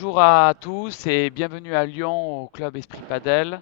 Bonjour à tous et bienvenue à Lyon au club Esprit Padel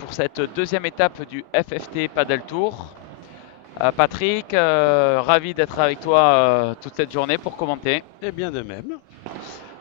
pour cette deuxième étape du FFT Padel Tour. Patrick, ravi d'être avec toi toute cette journée pour commenter. Et bien de même.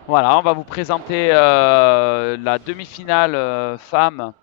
Voilà, on va vous présenter la demi-finale femmes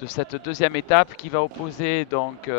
de cette deuxième étape qui va opposer donc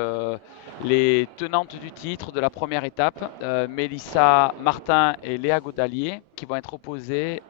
les tenantes du titre de la première étape, Mélissa Martin et Léa Godalier, qui vont être opposées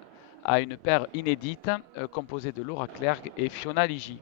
à une paire inédite composée de Laura Clerc et Fiona Ligi.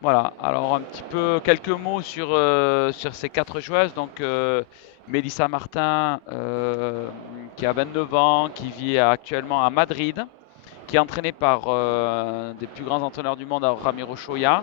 Voilà, alors un petit peu quelques mots sur ces quatre joueuses. Donc Mélissa Martin, qui a 29 ans, qui vit actuellement à Madrid, qui est entraînée par un des plus grands entraîneurs du monde, Ramiro Choya,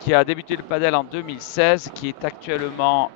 qui a débuté le padel en 2016, qui est actuellement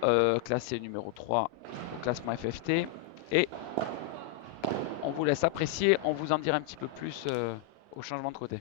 classé numéro 3 au classement FFT. Et on vous laisse apprécier, on vous en dira un petit peu plus au changement de côté.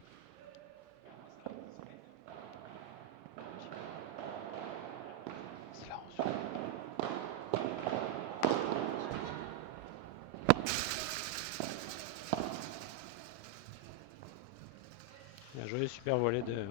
Bien joué, super volet de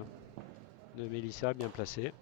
Mélissa, bien placé.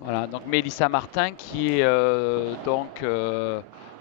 Voilà, donc Mélissa Martin qui est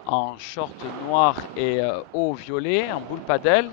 en short noir et haut violet, en boule padel,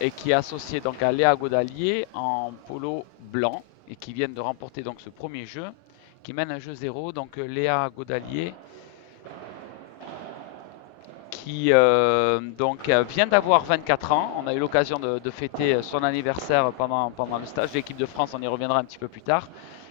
et qui est associée donc à Léa Godalier en polo blanc et qui viennent de remporter donc ce premier jeu, qui mène un jeu 0. Donc Léa Godalier qui vient d'avoir 24 ans. On a eu l'occasion de fêter son anniversaire pendant le stage de l'équipe de France, on y reviendra un petit peu plus tard.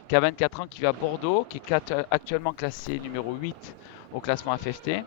Qui a 24 ans, qui vit à Bordeaux, qui est actuellement classé numéro 8 au classement FFT,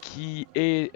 qui est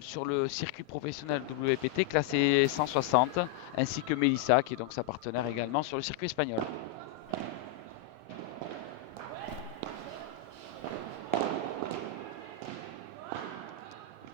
sur le circuit professionnel WPT classé 160, ainsi que Mélissa, qui est donc sa partenaire également sur le circuit espagnol.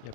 Yep.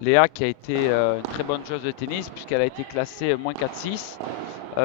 Léa qui a été une très bonne joueuse de tennis puisqu'elle a été classée moins 4-6.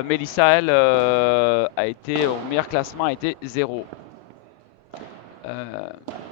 Mélissa, elle, a été au meilleur classement, a été 0.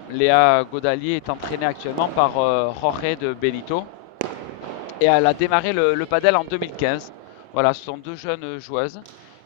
Léa Godalier est entraînée actuellement par Jorge de Benito. Et elle a démarré le padel en 2015. Voilà, ce sont deux jeunes joueuses,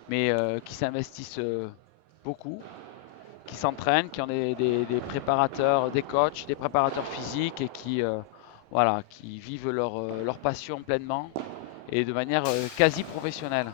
mais qui s'investissent beaucoup, qui s'entraînent, qui ont des préparateurs, des coachs, des préparateurs physiques et qui vivent leur passion pleinement et de manière quasi professionnelle.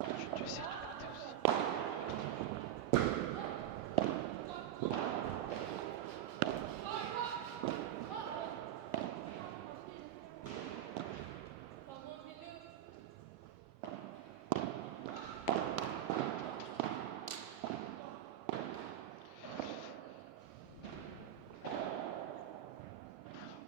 Je sais, tu aussi.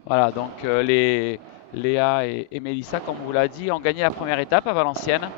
Voilà, donc les Léa et Mélissa, comme on vous l'a dit, ont gagné la première étape à Valenciennes.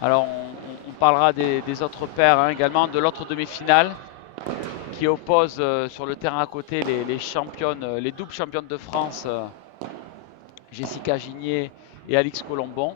Alors on parlera des autres paires hein, également, de l'autre demi-finale qui oppose sur le terrain à côté les championnes, les doubles championnes de France, Jessica Gigné et Alix Colombon,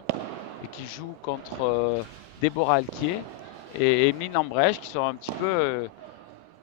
et qui jouent contre Déborah Alquier et Emeline Lambrèche, qui sont un petit peu,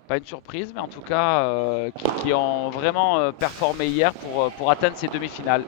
pas une surprise, mais en tout cas, qui ont vraiment performé hier pour atteindre ces demi-finales.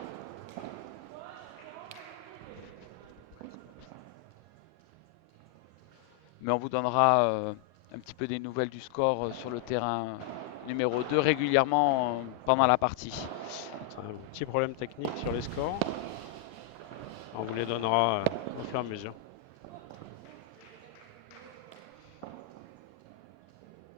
Mais on vous donnera un petit peu des nouvelles du score sur le terrain numéro 2 régulièrement pendant la partie. C'est un petit problème technique sur les scores. On vous les donnera au fur et à mesure.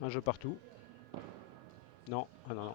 Un jeu partout. Non, ah non, non.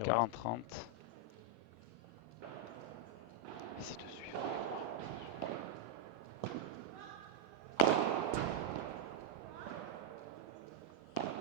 Erreur. 40-30. Essaye de suivre.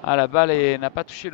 Ah, la balle n'a pas touché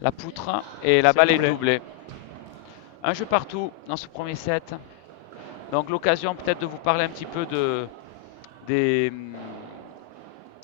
la poutre et la C'est balle est doublé. doublée. Un jeu partout dans ce premier set. Donc l'occasion peut-être de vous parler un petit peu des,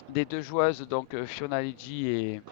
des deux joueuses, donc Fiona Ligi et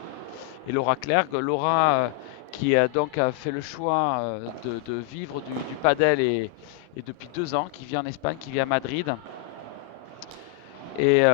Laura Clerc. Laura qui a donc fait le choix de vivre du padel et depuis 2 ans, qui vit en Espagne, qui vit à Madrid, et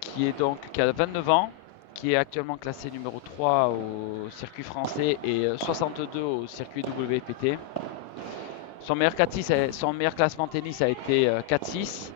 qui a 29 ans, qui est actuellement classé numéro 3 au circuit français et 62 au circuit WPT. Son meilleur classement tennis a été 4-6.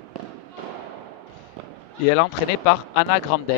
Et elle est entraînée par Ana Grandes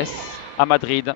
à Madrid.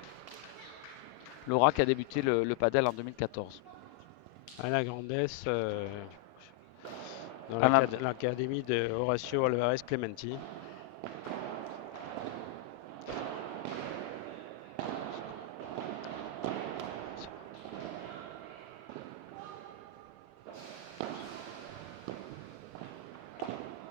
Laura qui a débuté le padel en 2014. Ana Grandes, dans Ana, l'académie de Horacio Alvarez Clementi.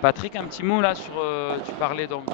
Patrick, un petit mot là sur. Tu parlais donc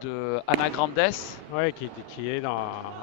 de Ana Grandes. Ouais, qui est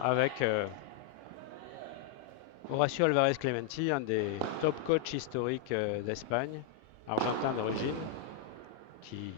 avec Horacio Alvarez Clementi, un des top coachs historiques d'Espagne, argentin d'origine, qui,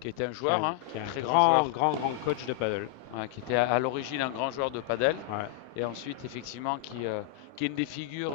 Qui était un qui est un, joueur, hein, qui est un très grand grand, joueur, grand, grand coach de paddle. ouais, qui était à l'origine un grand joueur de padel, Ouais. et ensuite effectivement qui est une des figures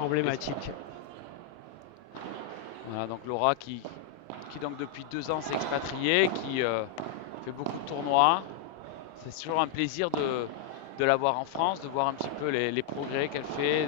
Emblématique. Voilà, donc Laura qui donc depuis 2 ans s'est expatriée, qui fait beaucoup de tournois. C'est toujours un plaisir de la voir en France, de voir un petit peu les progrès qu'elle fait.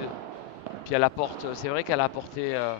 Puis elle apporte, c'est vrai qu'elle a apporté un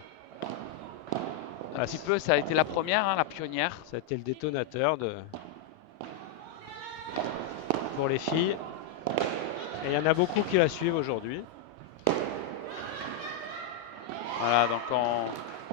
petit peu, ça a été la première, hein, la pionnière. Ça a été le détonateur pour les filles. Et il y en a beaucoup qui la suivent aujourd'hui. Voilà, donc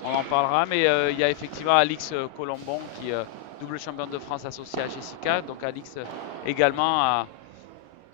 on en parlera, mais il y a effectivement Alix Colombon qui est double championne de France associée à Jessica. Donc Alix également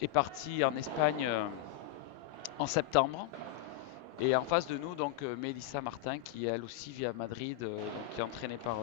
est partie en Espagne en septembre. Et en face de nous, donc Mélissa Martin, qui elle aussi vit à Madrid, donc, qui est entraînée par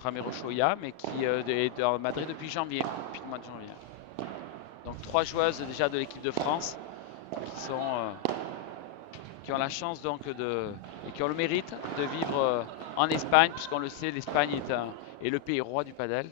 Ramiro Choya, mais qui est à Madrid depuis janvier, depuis le mois de janvier. Donc 3 joueuses déjà de l'équipe de France qui ont la chance donc et qui ont le mérite de vivre en Espagne, puisqu'on le sait, l'Espagne est le pays roi du padel.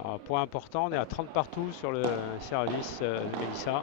Alors, point important, on est à 30 partout sur le service de Mélissa.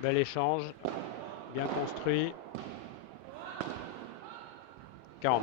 Bel échange, bien construit. 40-30.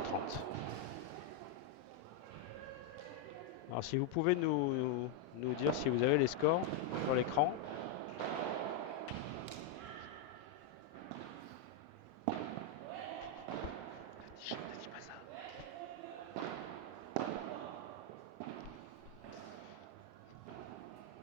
Alors si vous pouvez nous dire si vous avez les scores sur l'écran.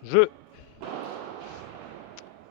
Jeu.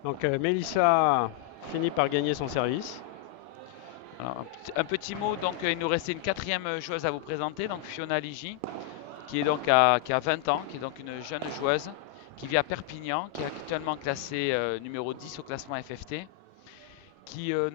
Donc Mélissa finit par gagner son service. Alors, un petit mot, donc il nous restait une 4e joueuse à vous présenter, donc Fiona Ligi, qui a 20 ans, qui est donc une jeune joueuse, qui vit à Perpignan, qui est actuellement classée numéro 10 au classement FFT, qui ne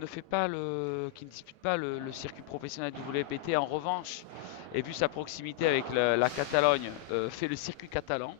dispute pas le circuit professionnel WPT. En revanche, et vu sa proximité avec la Catalogne, fait le circuit catalan,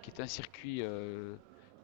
qui est un circuit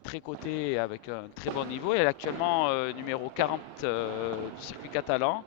très coté et avec un très bon niveau. Elle est actuellement numéro 40 du circuit catalan.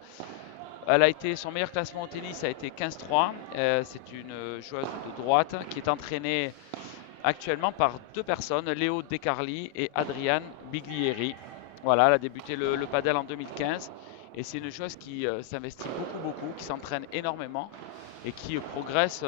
Son meilleur classement au tennis a été 15-3. C'est une joueuse de droite qui est entraînée actuellement par 2 personnes, Léo Decarli et Adriane Biglieri. Voilà, elle a débuté le padel en 2015 et c'est une joueuse qui s'investit beaucoup, qui s'entraîne énormément et qui progresse,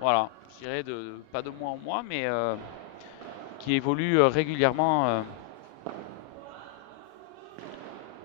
voilà, je dirais pas de mois en mois, mais qui évolue régulièrement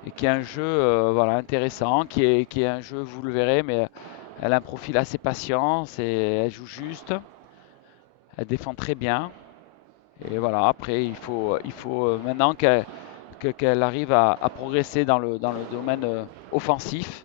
et qui est un jeu voilà, intéressant, qui est un jeu, vous le verrez, mais elle a un profil assez patient, elle joue juste, elle défend très bien. Et voilà, après, il faut maintenant qu'elle arrive à progresser dans le domaine offensif.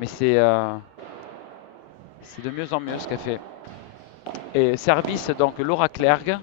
Mais c'est de mieux en mieux ce qu'elle fait. Et service, donc Laura Clergue,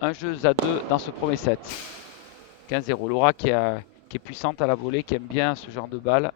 un jeu à 2 dans ce premier set. 15-0. Laura qui est puissante à la volée, qui aime bien ce genre de balle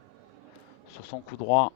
sur son coup droit.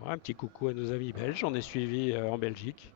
Ouais, un petit coucou à nos amis belges. On est suivi en Belgique.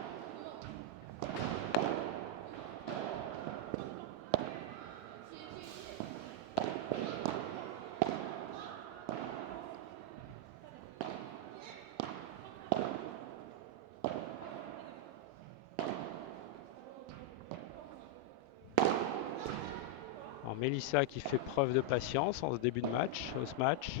Alors, Mélissa qui fait preuve de patience en ce début de match, au ce match.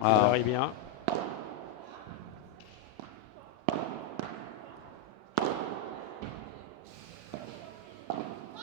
Ah. Ça varie bien.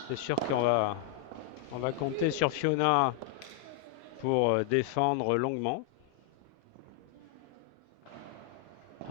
C'est sûr qu'on va compter sur Fiona pour défendre longuement.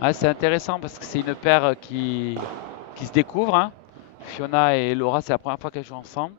Ouais, c'est intéressant parce que c'est une paire qui se découvre, hein. Fiona et Laura, c'est la première fois qu'elles jouent ensemble.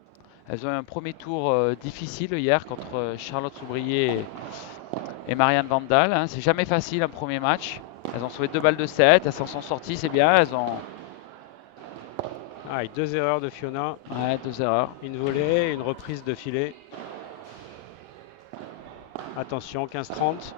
Elles ont eu un premier tour difficile hier contre Charlotte Soubrier et Marianne Vandal, hein. C'est jamais facile un premier match. Elles ont sauvé 2 balles de 7, elles s'en sont sorties, c'est bien. Elles ont Ah, et 2 erreurs de Fiona. ouais, 2 erreurs. Une volée, une reprise de filet. Attention, 15-30.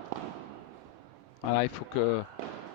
Voilà, il faut que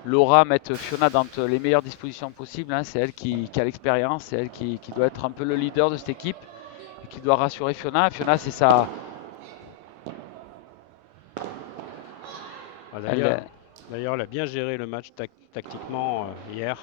Laura mette Fiona dans les meilleures dispositions possibles, hein. C'est elle qui a l'expérience, c'est elle qui doit être un peu le leader de cette équipe et qui doit rassurer Fiona. Fiona, c'est ça. Ah, Elle, D'ailleurs, elle a bien géré le match tactiquement hier,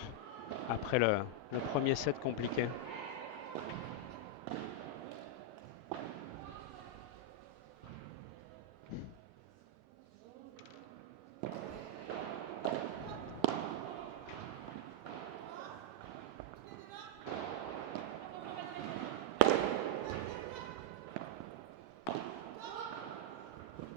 après le premier set compliqué.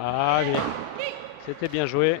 Ah, bien. C'était bien joué.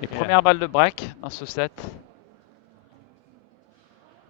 les premières balles de break dans ce set.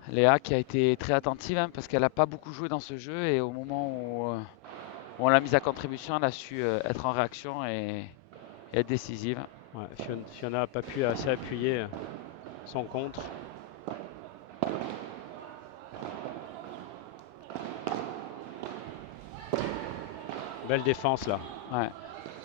Léa qui a été très attentive, hein, parce qu'elle n'a pas beaucoup joué dans ce jeu et au moment où on l'a mise à contribution, elle a su être en réaction et être décisive. Ouais, Fiona n'a pas pu assez appuyer son contre. Belle défense là. Ouais.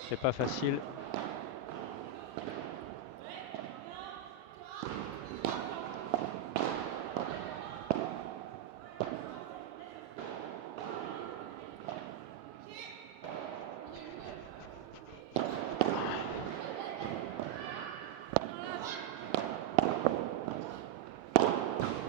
C'est pas facile.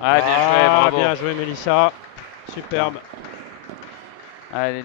Ouais, bien joué, bravo. Bien joué Mélissa. Superbe.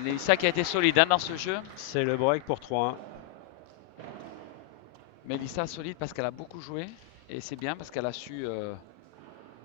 Lisa qui a été solide, hein, dans ce jeu. C'est le break pour 3-1. Mélissa solide parce qu'elle a beaucoup joué et c'est bien parce qu'elle a su,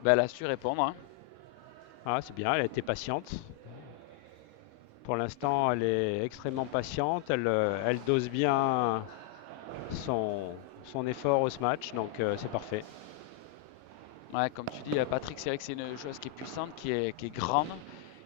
elle a su répondre, hein. Ah, c'est bien, elle a été patiente. Pour l'instant, elle est extrêmement patiente. Elle dose bien son effort au match, donc c'est parfait. Ouais, comme tu dis, Patrick, c'est vrai que c'est une joueuse qui est puissante, qui est grande,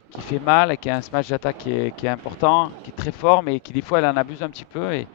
qui fait mal et qui a un smash d'attaque qui est important, qui est très fort, mais qui des fois elle en abuse un petit peu. Et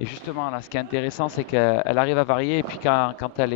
justement, là, ce qui est intéressant, c'est qu'elle arrive à varier et puis quand elle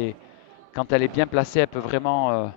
est bien placée, elle peut vraiment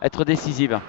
être décisive.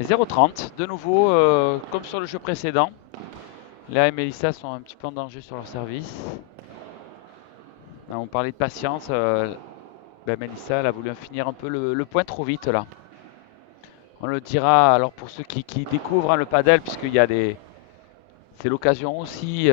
Et 0,30, de nouveau, comme sur le jeu précédent. Léa et Mélissa sont un petit peu en danger sur leur service. Là, on parlait de patience. Mélissa, elle a voulu finir un peu le point trop vite là. On le dira alors pour ceux qui découvrent le padel, puisqu'il y a c'est l'occasion aussi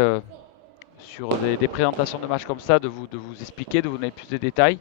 sur des présentations de matchs comme ça de vous expliquer, de vous donner plus de détails.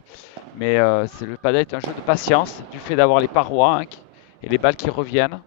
Mais le padel est un jeu de patience, du fait d'avoir les parois et les balles qui reviennent.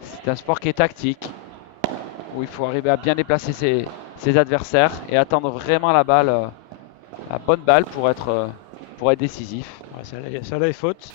C'est un sport qui est tactique, où il faut arriver à bien déplacer ses adversaires et attendre vraiment la balle, la bonne balle pour être décisif. Ouais, ça là est faute.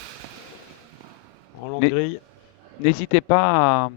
En longue grille. N'hésitez pas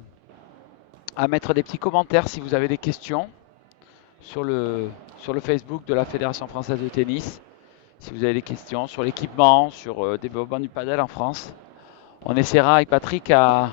à mettre des petits commentaires si vous avez des questions sur le Facebook de la Fédération française de tennis. Si vous avez des questions sur l'équipement, sur le développement du padel en France, on essaiera avec Patrick à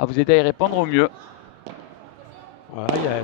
vous aider à y répondre au mieux. Voilà, il y a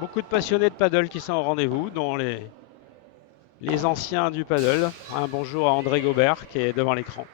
beaucoup de passionnés de paddle qui sont au rendez-vous, dont les anciens du paddle. Un bonjour à André Gobert qui est devant l'écran.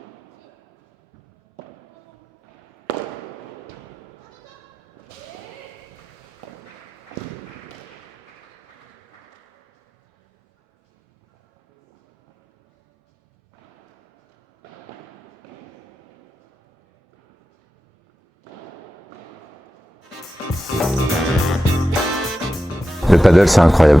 Le paddle, c'est incroyable.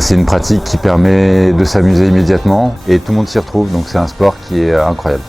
C'est une pratique qui permet de s'amuser immédiatement et tout le monde s'y retrouve, donc c'est un sport qui est incroyable.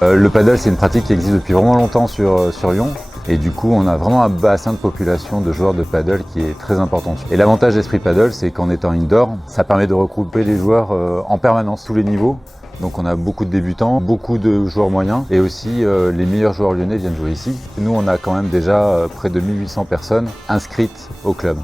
Le paddle, c'est une pratique qui existe depuis vraiment longtemps sur Lyon. Et du coup, on a vraiment un bassin de population de joueurs de paddle qui est très important. Et l'avantage d'Esprit Paddle, c'est qu'en étant indoor, ça permet de regrouper les joueurs en permanence, tous les niveaux. Donc on a beaucoup de débutants, beaucoup de joueurs moyens et aussi les meilleurs joueurs lyonnais viennent jouer ici. Nous, on a quand même déjà près de 1800 personnes inscrites au club.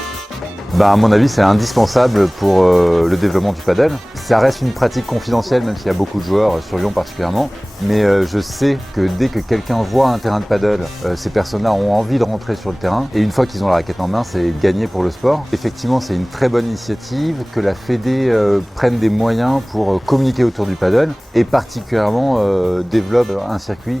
À mon avis, c'est indispensable pour le développement du padel. Ça reste une pratique confidentielle, même s'il y a beaucoup de joueurs sur Lyon particulièrement. Mais je sais que dès que quelqu'un voit un terrain de padel, ces personnes-là ont envie de rentrer sur le terrain. Et une fois qu'ils ont la raquette en main, c'est gagné pour le sport. Effectivement, c'est une très bonne initiative que la Fédé prenne des moyens pour communiquer autour du padel et particulièrement développe un circuit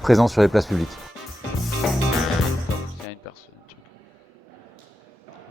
présent sur les places publiques.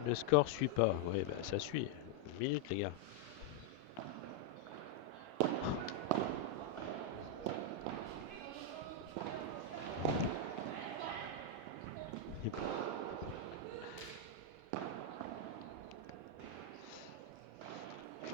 Le score suit pas. Oui, ça suit. Une minute, les gars.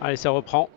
Allez, ça reprend.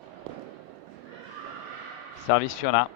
Service Fiona.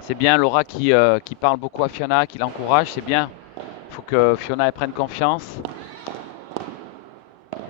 C'est bien Laura qui parle beaucoup à Fiona, qui l'encourage, c'est bien. Il faut que Fiona elle prenne confiance.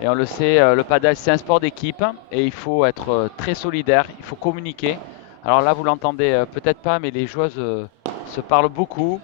Et on le sait, le padel c'est un sport d'équipe et il faut être très solidaire, il faut communiquer. Alors là vous l'entendez peut-être pas, mais les joueuses se parlent beaucoup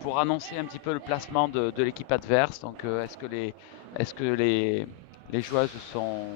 pour annoncer un petit peu le placement de l'équipe adverse. Donc est-ce que les joueuses sont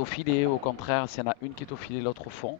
au filet, au contraire, s'il y en a une qui est au filet, l'autre au fond.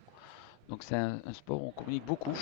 Donc c'est un sport où on communique beaucoup.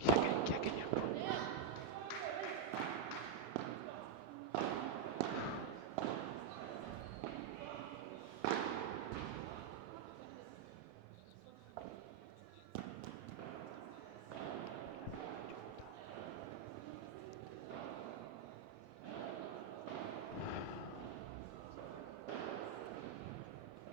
Qui a gagné?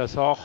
Ça sort.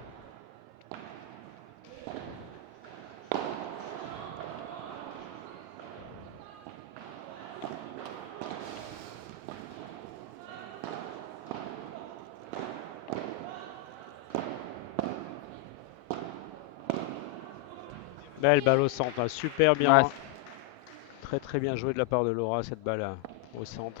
Belle balle au centre, hein, super bien. Ouais. Très bien joué de la part de Laura cette balle au centre.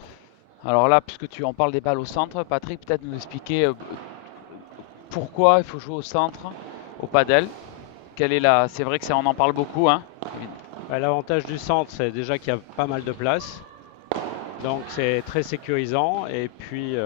Alors là, puisque tu en parles des balles au centre, Patrick, peut-être nous expliquer pourquoi il faut jouer au centre, au padel. Quelle est la... C'est vrai que on en parle beaucoup, hein. Bah, l'avantage du centre, c'est déjà qu'il y a pas mal de place. Donc c'est très sécurisant. Et puis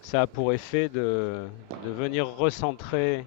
ça a pour effet de venir recentrer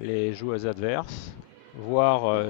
les joueuses adverses, voire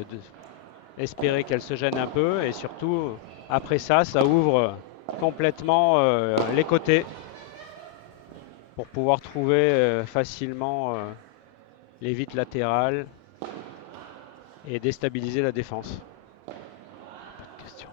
espérer qu'elles se gênent un peu. Et surtout, après ça, ça ouvre complètement les côtés pour pouvoir trouver facilement les vitres latérales et déstabiliser la défense. Question.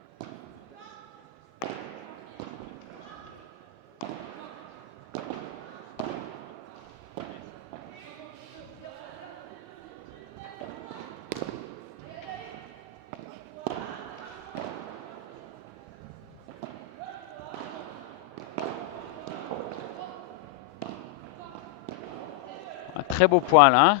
Un très beau point là, hein.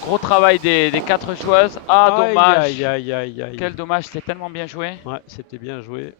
Gros travail des 4 joueuses. Ah, dommage. Aïe. Quel dommage, c'était tellement bien joué. Ouais, c'était bien joué.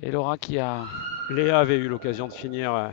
Et Laura qui a... Léa avait eu l'occasion de finir,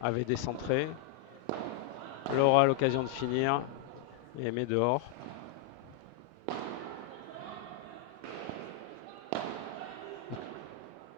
avait décentré. Laura a l'occasion de finir et met dehors.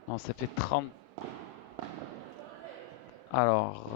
Non, ça fait 30... Alors...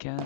30-15...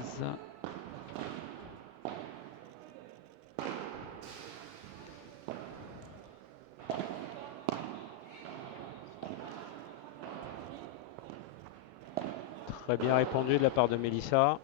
Très bien répondu de la part de Mélissa.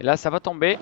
Et là, ça va tomber.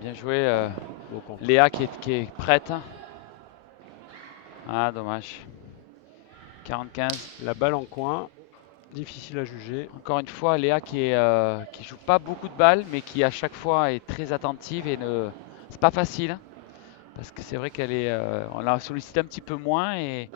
Bien joué, Beau contre. Léa qui est prête. Ah, dommage. 40-15. La balle en coin, difficile à juger. Encore une fois, Léa qui joue pas beaucoup de balles, mais qui à chaque fois est très attentive et ne... C'est pas facile, hein, parce que c'est vrai qu'elle est... on la sollicite un petit peu moins et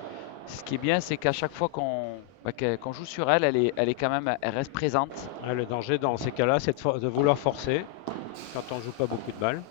ce qui est bien, c'est qu'à chaque fois qu'on joue sur elle, elle est quand même... Elle reste présente. Ah, le danger dans ces cas-là, c'est de vouloir forcer quand on joue pas beaucoup de balles.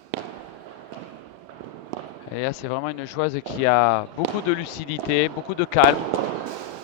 Et là, c'est vraiment une joueuse qui a beaucoup de lucidité, beaucoup de calme.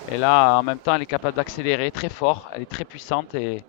Et là, en même temps, elle est capable d'accélérer très fort. Elle est très puissante et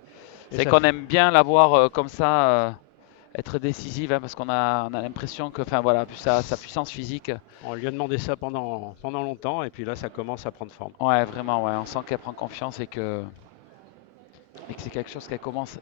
c'est qu'on aime bien la voir comme ça, être décisive, hein, parce qu'on a l'impression que, enfin voilà, sa puissance physique. On lui a demandé ça pendant longtemps et puis là, ça commence à prendre forme. Ouais, vraiment, ouais. On sent qu'elle prend confiance et que c'est quelque chose qu'elle commence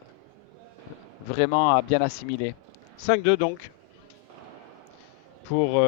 vraiment à bien assimiler. 5-2 donc pour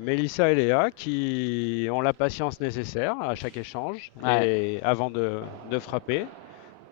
Mélissa et Léa qui ont la patience nécessaire à chaque échange et avant de frapper.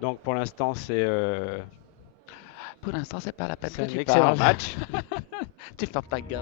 Donc pour l'instant c'est pas la peine que un tu excellent parles. match. Tu fermes ta gueule.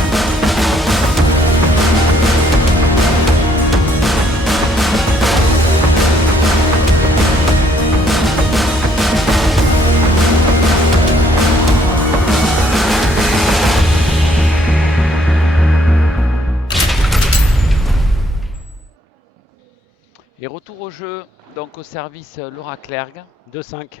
Et retour au jeu, donc au service Laura Clergue. 2-5.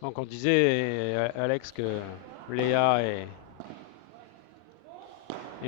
Donc on disait, Alex, que Léa et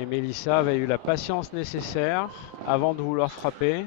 Mélissa avaient eu la patience nécessaire avant de vouloir frapper.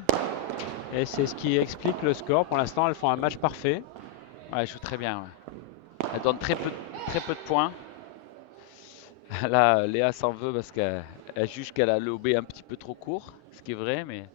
Et c'est ce qui explique le score. Pour l'instant, elles font un match parfait. Ouais, elles jouent très bien. Ouais. Elles donnent très peu de points. Là, Léa s'en veut parce qu'elle juge qu'elle a lobé un petit peu trop court, ce qui est vrai, mais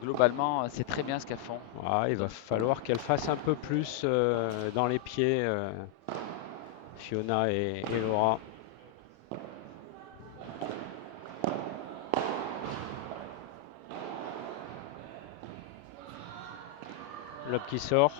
globalement, c'est très bien ce qu'elles font. Il va falloir qu'elles fassent un peu plus dans les pieds, Fiona et Laura. Lob qui sort.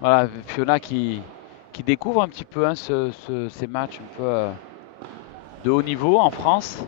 Voilà, Fiona qui découvre un petit peu hein, ces matchs un peu de haut niveau en France.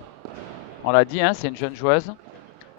On l'a dit, hein, c'est une jeune joueuse.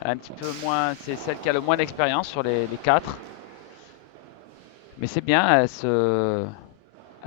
Elle a un petit peu moins, c'est celle qui a le moins d'expérience sur les 4. Mais c'est bien, elle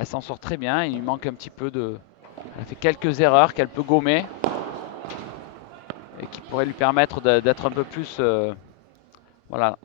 s'en sort très bien. Il lui manque un petit peu de. Elle a fait quelques erreurs qu'elle peut gommer et qui pourraient lui permettre d'être un peu plus voilà,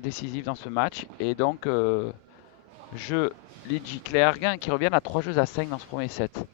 décisive dans ce match. Et donc, jeu Lidji Clerc qui revient à 3 jeux à 5 dans ce premier set.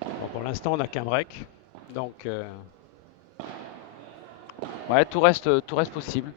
Bon, pour l'instant, on n'a qu'un break. Donc, Ouais, tout reste possible.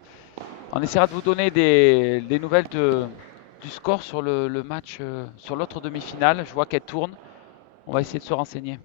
On essaiera de vous donner des nouvelles du score sur le match, sur l'autre demi-finale. Je vois qu'elle tourne. On va essayer de se renseigner.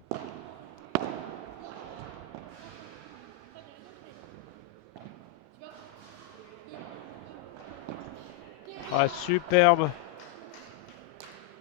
superbe.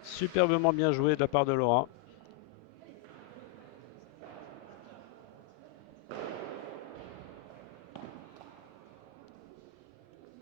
Superbement bien joué de la part de Laura.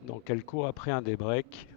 Donc elle court après un des breaks.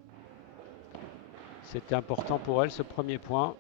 C'était important pour elle ce premier point.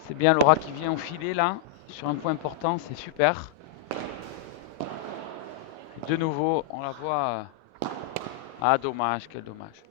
C'est bien Laura qui vient au filet là, sur un point important, c'est super. De nouveau, on la voit. Ah, dommage, quel dommage.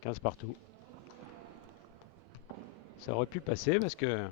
15 partout. Ça aurait pu passer parce que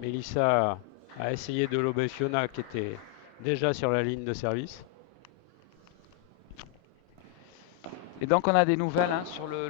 Mélissa a essayé de lober Fiona qui était déjà sur la ligne de service. Et donc on a des nouvelles hein, sur le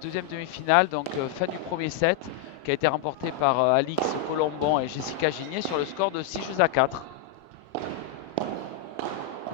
deuxième demi-finale, donc fin du premier set, qui a été remporté par Alix Colombon et Jessica Gigné sur le score de 6 jeux à 4.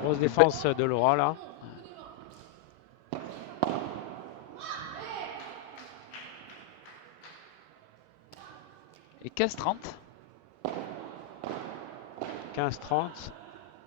Grosse défense de Laura là. Et 15-30. 15-30.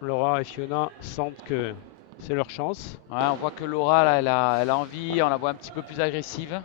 Laura et Fiona sentent que c'est leur chance. Ouais, on voit que Laura là, elle a envie, on la voit un petit peu plus agressive.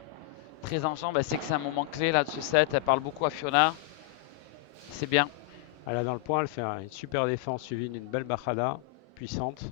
Très en jambes, elle sait que c'est un moment clé là, de ce set, elle parle beaucoup à Fiona. C'est bien. Elle a dans le point, elle fait une super défense suivie d'une belle bajada puissante.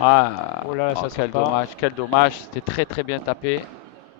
Ah, Oh là là, ça quel sort pas. dommage, quel dommage. C'était très bien tapé.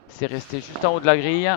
C'est resté juste en haut de la grille.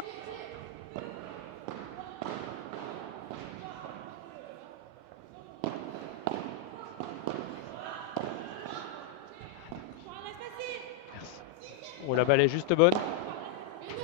Oh, la balle est juste bonne.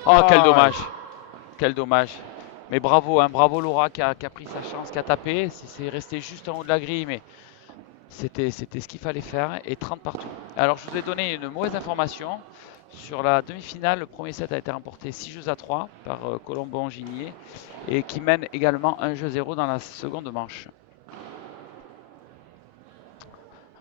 Oh, quel Ah, dommage. Quel dommage. Mais bravo, hein, bravo Laura qui a pris sa chance, qui a tapé. C'est resté juste en haut de la grille, mais c'était ce qu'il fallait faire. Et 30 partout. Alors, je vous ai donné une mauvaise information. Sur la demi-finale, le premier set a été remporté 6 jeux à 3 par Colombon Gigné et qui mène également 1 jeu 0 dans la seconde manche.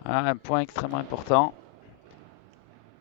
Un point extrêmement important.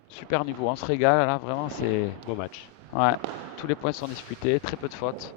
Super niveau, on se régale là, vraiment c'est... Beau match. Ouais, tous les points sont disputés, très peu de fautes.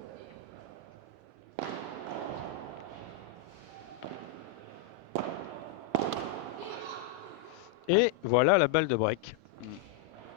Et voilà la balle de break.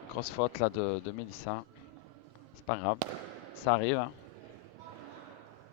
Grosse faute là de Mélissa. C'est pas grave, ça arrive. Hein.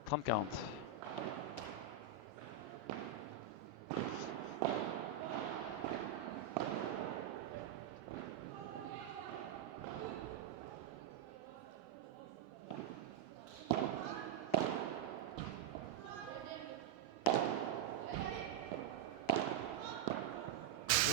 30-40.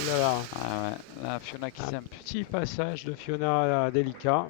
là là. Ah ouais, là, Fiona qui s'est Un un peu... petit passage de Fiona délicat.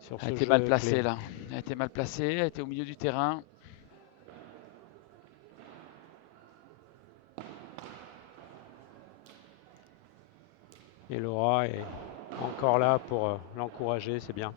Sur Elle a ce été mal jeu placée clé. là. Elle a été mal placée, elle était au milieu du terrain. Et Laura est encore là pour l'encourager, c'est bien.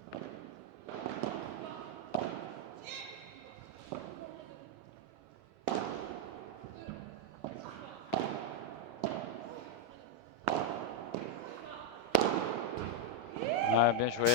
Ouais, bien joué.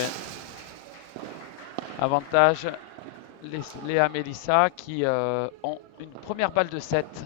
Avantage, Léa Mélissa qui ont une première balle de 7.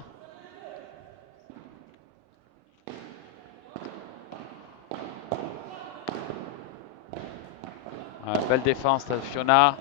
Ouais, belle défense de Fiona.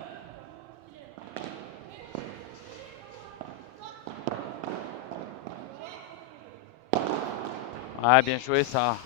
Ouais, bien joué ça.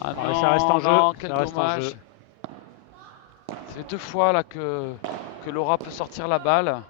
Ah Ouais, non, ça reste en jeu. non, quel Ça reste en dommage. jeu. Ça fait 2 fois là que Laura peut sortir la balle.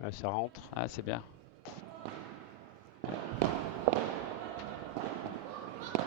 Ouais, ça rentre. Ah, c'est bien.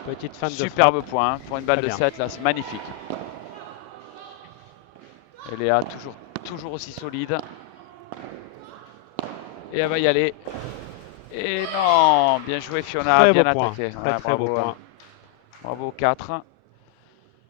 Petite fin de Superbe frappe. point hein, pour une balle Très de bien. 7 là, c'est magnifique. Et Léa toujours aussi solide. Et elle va y aller. Et non, bien joué Fiona, Très bien beau point. attaqué. Très Ouais, très beau bravo, point. bravo aux 4.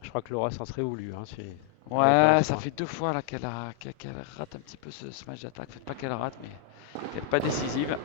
Je crois que Laura s'en serait voulu. Hein, si elle avait Ouais, perdu ce ça point. fait 2 fois là qu'elle rate un petit peu ce match d'attaque. Faites pas qu'elle rate, mais qu'elle n'est pas décisive.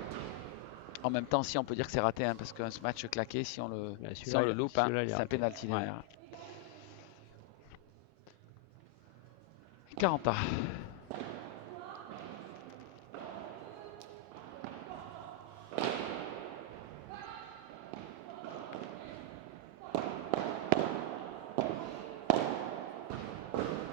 En même temps, si on peut dire que c'est raté, hein, parce qu'un match claqué, si on le, Bah, si on le loupe, hein, celui-là, il est c'est un raté. penalty Ouais. derrière. 40 ans.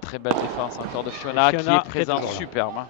Très belle défense encore de Fiona, qui est présente, toujours là. superbe. Hein.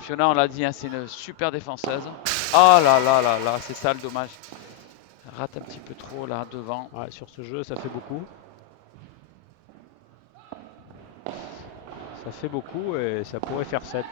Fiona, on l'a dit, hein, c'est une super défenseuse. Oh là là là là, c'est ça le dommage. Elle rate un petit peu trop là devant. Ouais, sur ce jeu, ça fait beaucoup. Ça fait beaucoup et ça pourrait faire 7.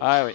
Ah oui.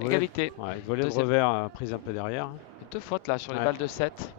Égalité. Ouais, volet de Deuxième. revers prise un peu derrière. 2 fautes là sur les Ouais. balles de 7.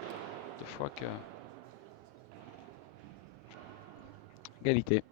2 fois que. Égalité.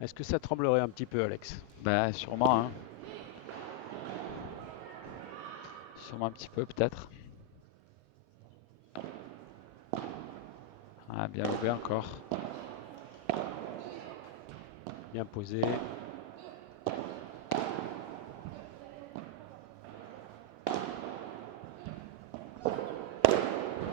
Est-ce que ça tremblerait un petit peu, Alex? Ben sûrement. Hein. Sûrement un petit peu peut-être. Ah, bien levé encore. Bien posé.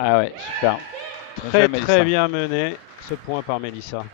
Ah ouais, super. Très bien mené ce point par Mélissa.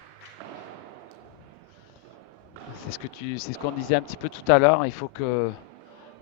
C'est ce qu'on disait un petit peu tout à l'heure. Il faut que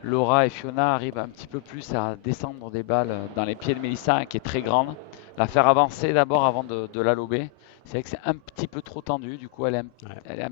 Laura et Fiona arrivent un petit peu plus à descendre des balles dans les pieds de Mélissa, hein, qui est très grande. La faire avancer d'abord avant de la lober. C'est vrai que c'est un petit peu trop tendu. Du coup, elle est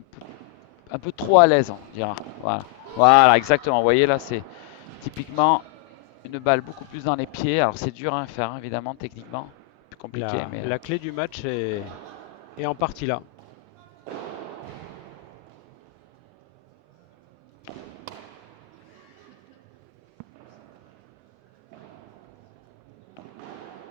un peu trop à l'aise, on dira. Voilà. Voilà, exactement. Vous voyez là, c'est typiquement une balle beaucoup plus dans les pieds. Alors c'est dur à faire, hein, évidemment, techniquement. Plus compliqué. Mais La clé du match est en partie là.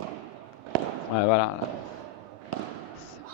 ouais, voilà.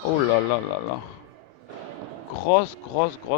Oh là là là là. Grosse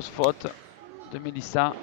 faute de Mélissa.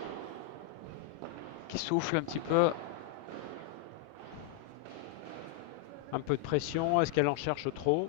Qui souffle un petit peu. Un peu de pression. Est-ce qu'elle en cherche trop?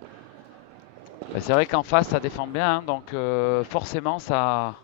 Ben, c'est vrai qu'en face, ça défend bien. Hein, donc forcément, ça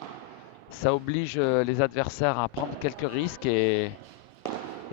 oblige les adversaires à prendre quelques risques. Et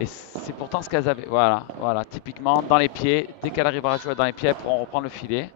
c'est pourtant ce qu'elles avaient. Voilà, typiquement dans les pieds. Dès qu'elle arrivera à jouer dans les pieds, elles pourront reprendre le filet.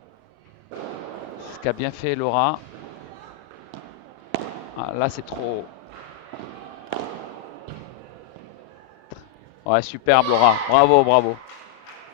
Ce qu'a bien fait Laura. Ah, là, c'est trop. Ouais, superbe Laura. Bravo.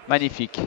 Magnifique.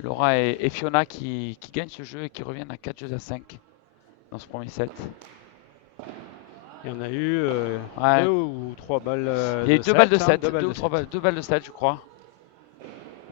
Laura et Fiona qui gagnent ce jeu et qui reviennent à 4-5 dans ce premier set. Il y en a eu Ouais. 2 ou 3 balles Il y a eu 2 balles de 7, 2 balles 2 de ou 3 set. balles, 2 balles de 7 je crois.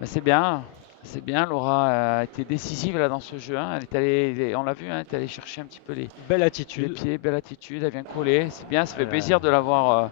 Mais c'est bien, c'est bien. Laura a été décisive là dans ce jeu, hein. Elle est allée, on l'a vu, hein, elle est allée chercher un petit peu les Belle attitude. pieds, belle attitude, elle vient coller. C'est bien, ça fait Elle, plaisir de la voir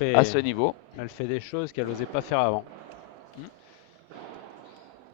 elle à ce niveau. fait des choses qu'elle n'osait pas faire avant. Mm.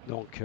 Donc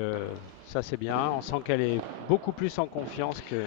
ça c'est bien. On sent qu'elle est beaucoup plus en confiance que.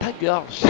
Ta gorge.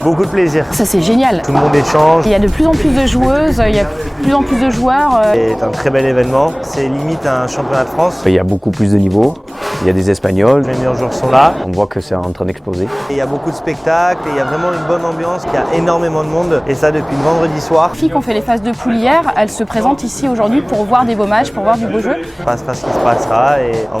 Beaucoup de plaisir. Ça c'est génial. Tout le monde échange. Il y a de plus en plus de joueuses, il y a de plus en plus de joueurs. C'est un très bel événement. C'est limite un championnat de France. Il y a beaucoup plus de niveaux, il y a des Espagnols, Les meilleurs joueurs sont là. on voit que c'est en train d'exploser. Et il y a beaucoup de spectacles et il y a vraiment une bonne ambiance. Il y a énormément de monde et ça depuis le vendredi soir. Les filles qui ont fait les phases de poule hier, elles se présentent ici aujourd'hui pour voir des beaux matchs, pour voir du beau jeu. Il se passera ce qui se passera et on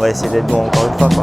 va essayer d'être bon encore une fois, quoi.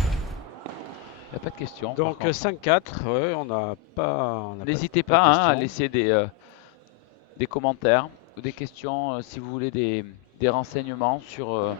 Il n'y a pas de questions. Donc 5-4, ouais, on n'a pas. N'hésitez pas de pas, hein, à questions. laisser des commentaires ou des questions si vous voulez des renseignements sur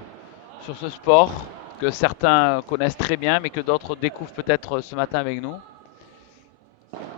ce sport que certains connaissent très bien mais que d'autres découvrent peut-être ce matin avec nous.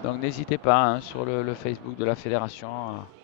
Donc n'hésitez pas, hein, sur le Facebook de la fédération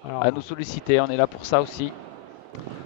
Alors, à nous solliciter, on est là pour ça aussi.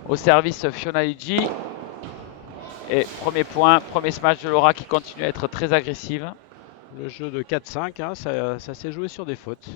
Au service Fiona Ligi. Et premier point, premier smash de Laura qui continue à être très agressive. le jeu de 4-5, hein, ça s'est joué sur des fautes.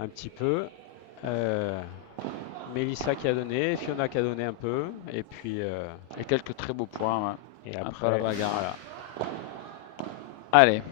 Un petit peu. Mélissa qui a donné, Fiona qui a donné un peu. Et puis. Et quelques très beaux points. Ouais. Et Un peu après, à la bagarre. voilà. Allez.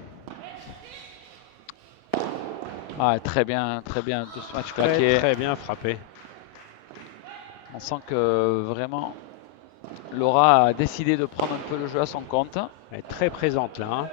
Ah, très bien de ce match claqué. Très bien frappé. On sent que vraiment Laura a décidé de prendre un peu le jeu à son compte. Elle est très présente là. Hein.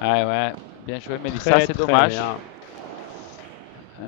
Ouais, bien joué Mélissa, Très, c'est très dommage. bien.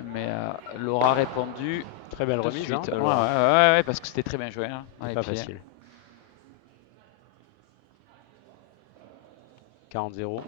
Mais Laura a répondu Très belle de remise. suite. Hein, de Ouais, Laura. ouais, parce que c'était très bien joué, hein, dans C'est les pas pieds. facile. 40-0.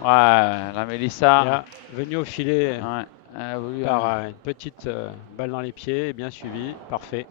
Ouais, la Mélissa. Là, venu au filet Ouais, elle a voulu, par une petite balle dans les pieds, bien suivi, parfait.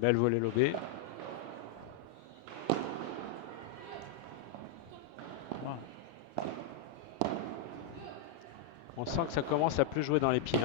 Belle volée lobée. On sent que ça commence à plus jouer dans les pieds.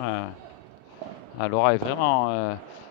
Hein. Ah, Laura est vraiment.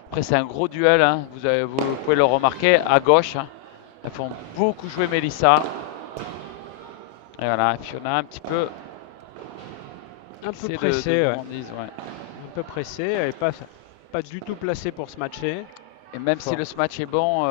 Après, c'est un gros duel, hein. Vous pouvez le remarquer à gauche. Hein. Elles font beaucoup jouer Mélissa. Et voilà, Fiona un petit peu. Un peu essaie pressée, ouais. gourmandise, ouais. Un peu pressée, elle n'est pas du tout placée pour se matcher. Et même si Fort. le match est bon,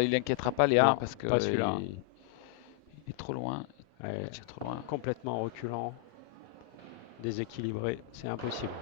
il n'inquiétera pas Léa Non, parce que pas celui-là. il est trop loin. Elle Le match est trop loin. complètement reculant, déséquilibré, c'est impossible.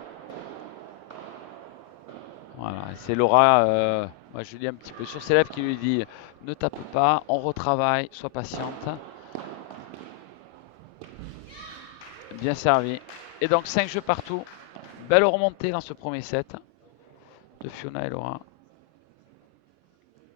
Voilà, c'est Laura, moi je lui dis un petit peu sur ses lèvres qui lui dit ne tape pas, on retravaille, sois patiente. Bien servi. Et donc 5 jeux partout. Belle remontée dans ce premier set de Fiona et Laura.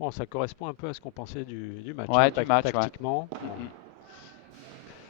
Bon, ça correspond un peu à ce qu'on pensait du match. Ouais, hein, du match, ouais. tactiquement.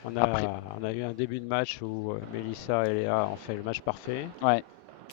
On a, Après. on a eu un début de match où Mélissa et Léa ont fait le match parfait. Ouais.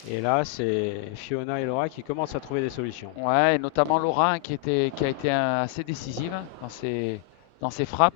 Et là, c'est Fiona et Laura qui commencent à trouver des solutions. Ouais, et notamment Laura hein, qui a été assez décisive dans ses frappes.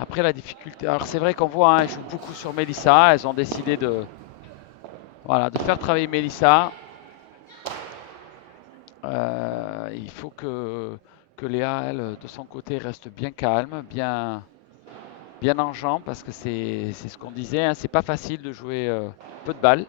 Après la difficulté, alors c'est vrai qu'on voit, hein, elles jouent beaucoup sur Mélissa. Elles ont décidé de faire travailler Mélissa. Il faut que Léa, elle, de son côté, reste bien calme, bien en jambes, parce que c'est ce qu'on disait, hein, c'est pas facile de jouer peu de balles.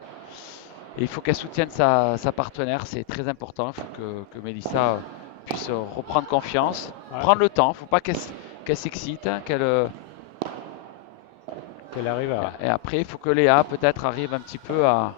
Et il faut qu'elle soutienne sa partenaire, c'est très important. Il faut que Mélissa puisse reprendre confiance, Ouais, prendre le temps. Il ne faut pas qu'elle s'excite, hein, qu'elle arrive à. et après, il faut que Léa peut-être arrive un petit peu à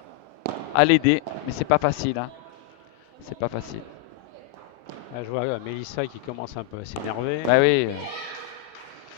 l'aider, mais c'est pas facile. Hein. C'est pas facile. Là, je vois Mélissa qui commence un peu à s'énerver. Bah oui,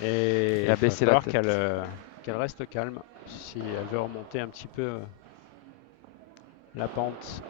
Et et il à va baisser la falloir tête. qu'elle reste calme si elle veut remonter un petit peu la pente.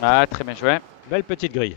Ah, très bien joué. Belle petite grille.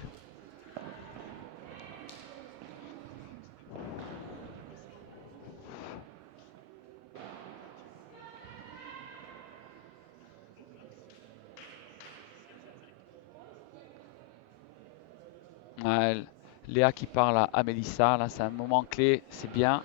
Ouais, Léa qui parle à Mélissa, là c'est un moment clé, c'est bien.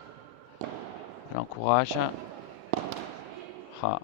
Elle encourage. Ah.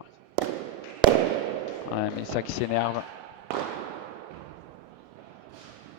Ouais, Mélissa qui s'énerve.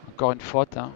Encore une faute. Hein.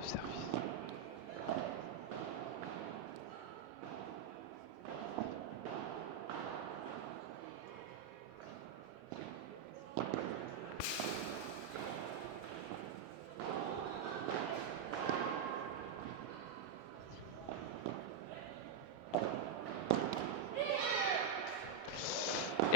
Le service.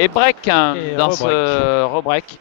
Et break hein, Et dans rebreak. ce rebreak.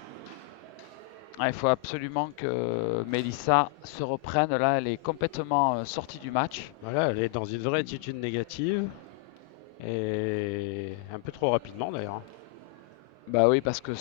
Il faut absolument que Mélissa se reprenne. Là, elle est complètement sortie du match. Voilà, elle est dans une vraie attitude négative. Et un peu trop rapidement d'ailleurs. Bah oui, parce que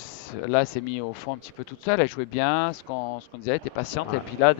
là, elle s'est mise au fond un petit peu toute seule. Elle jouait bien, ce qu'on disait, elle était patiente. Ouais. Et puis là,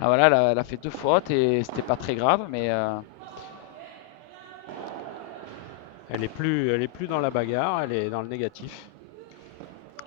ah, voilà, elle a fait 2 fautes et c'était pas très grave. Mais Elle est plus dans la bagarre, elle est dans le négatif.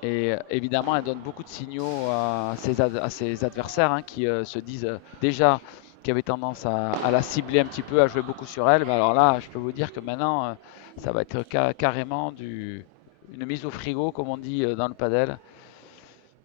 et évidemment, elle donne beaucoup de signaux à ses adversaires hein, qui se disent déjà qu'il avait tendance à la cibler un petit peu, à jouer beaucoup sur elle. Mais alors là, je peux vous dire que maintenant, ça va être carrément une mise au frigo, comme on dit dans le padel,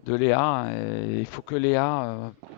de Léa. Et il faut que Léa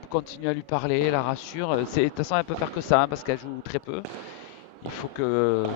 continue à lui parler, la rassure. De toute façon, elle peut faire que ça hein, parce qu'elle joue très peu. Il faut que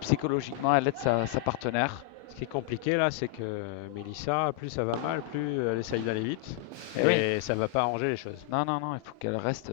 psychologiquement, elle aide sa partenaire. Ce qui est compliqué là, c'est que Mélissa, plus ça va mal, plus elle essaye d'aller vite. Eh oui. Et ça va pas arranger les choses. Non, non, non, il faut qu'elle reste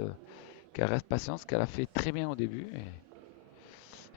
patiente, ce qu'elle a fait très bien au début.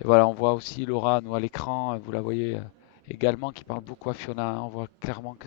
Et voilà, on voit aussi Laura, nous à l'écran, vous la voyez également, qui parle beaucoup à Fiona. Hein. On voit clairement que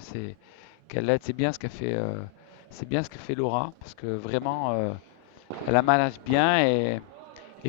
qu'elle l'aide. C'est bien ce qu'elle fait. C'est bien ce que fait Laura, parce que vraiment, elle la manage bien et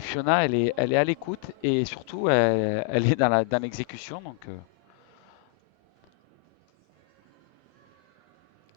Fiona, elle est à l'écoute et surtout, elle est dans l'exécution. Donc,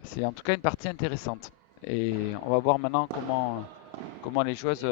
c'est en tout cas une partie intéressante. Et on va voir maintenant comment les joueuses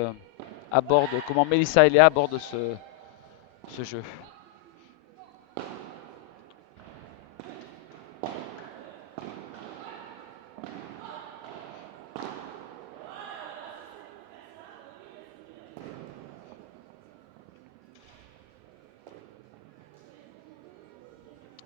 abordent, comment Mélissa et Léa abordent ce jeu.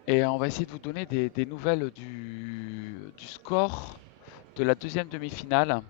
Et on va essayer de vous donner des nouvelles du score de la deuxième demi-finale.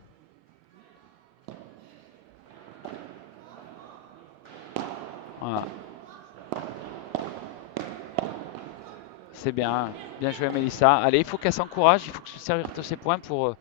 Voilà. C'est bien, bien joué Mélissa. Allez, il faut qu'elle s'encourage, il faut que se servir de ses points pour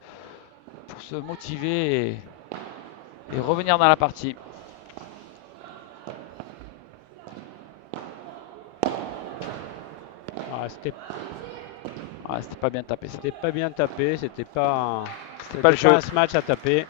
se motiver et revenir dans la partie. Ah, c'était Pas bien tapé ça. c'était pas bien tapé, c'était pas Pas le jeu. un match à taper.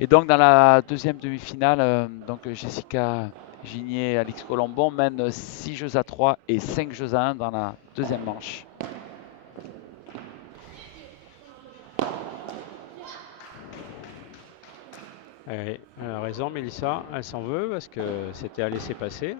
Et donc dans la deuxième demi-finale, donc Jessica Ginier et Alix Colombon mènent 6 jeux à 3 et 5 jeux à 1 dans la deuxième manche. Elle a raison Mélissa, elle s'en veut parce que c'était à laisser passer.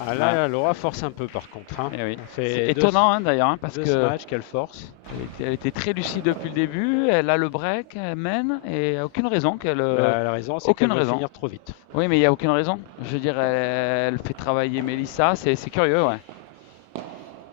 Ah, là, Laura force un peu par contre. Hein. Eh oui. Elle C'est fait étonnant hein, d'ailleurs, hein, parce deux que matchs qu'elle force. elle était très lucide depuis le début. Elle a le break, elle mène et aucune raison qu'elle. Bah, la raison, c'est qu'elle Aucune veut raison. finir trop vite. Oui, mais il n'y a aucune raison. Je veux dire, elle fait travailler Mélissa, c'est curieux, ouais.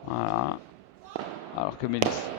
Voilà. Alors que Mélissa.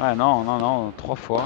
Ouais, non, 3 fois.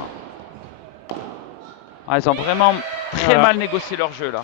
Ah, ils ont vraiment très mal négocié leur jeu là.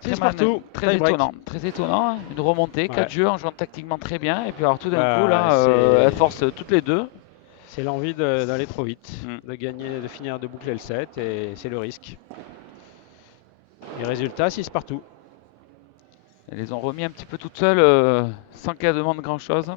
Six partout, Très tie break. étonnant, très étonnant. Hein. Une remontée, 4 jeux en jouant tactiquement très bien. Et puis alors tout d'un coup là, elles forcent toutes les deux. C'est l'envie d'aller trop vite, Mm. de gagner, de finir, de boucler le set, et c'est le risque. Et résultat, 6 partout. Elles les ont remis un petit peu toutes seules, sans qu'elles demandent grand chose.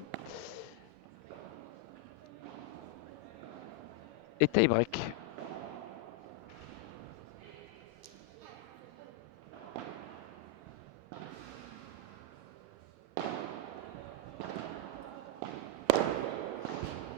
Et tie break.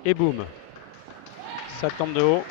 Et boum, ça tombe de haut.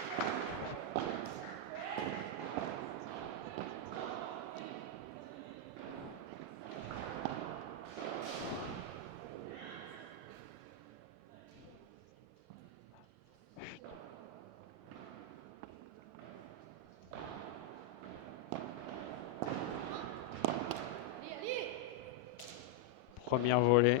Première volée,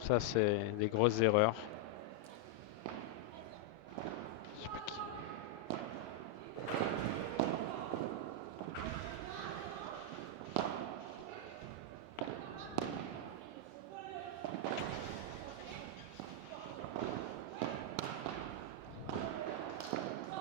ça c'est des grosses erreurs. Je sais pas qui.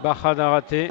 Barhad a raté.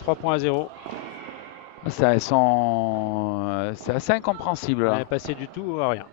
3 points à 0. C'est assez incompréhensible là. Elle est passée du tout à rien.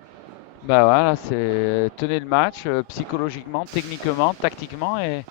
Bah voilà, c'est tenez le match psychologiquement, techniquement, tactiquement et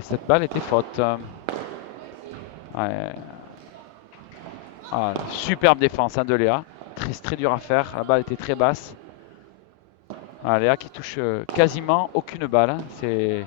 cette balle était faute. Ouais. Ah, superbe défense hein, de Léa, très dur à faire. La balle était très basse. Ah, Léa qui touche quasiment aucune balle. Hein. Et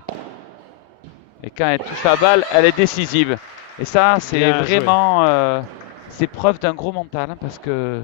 quand elle touche la balle, elle est décisive. Et ça, c'est Bien vraiment c'est preuve d'un gros mental hein, parce que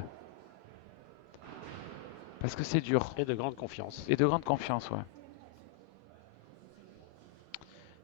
c'est dur. Et de grande confiance. Et de grande confiance, ouais.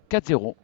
4-0.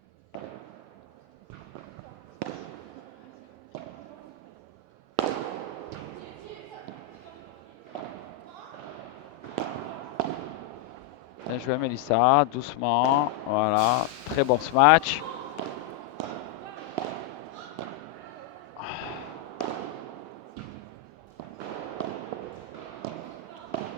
Bien joué Mélissa, doucement. Voilà, très bon ce match.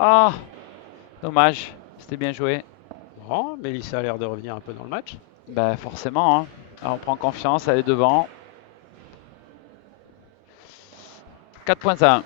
Ah, dommage, c'était bien joué. Bon, Mélissa a l'air de revenir un peu dans le match. Ben forcément, hein. Alors, on prend confiance, elle est devant. 4 points à 1. En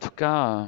tout cas,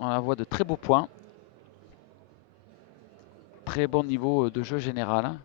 on la voit de très beaux points. Très bon niveau de jeu général. Hein.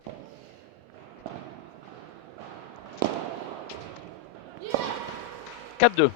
« 4-2. »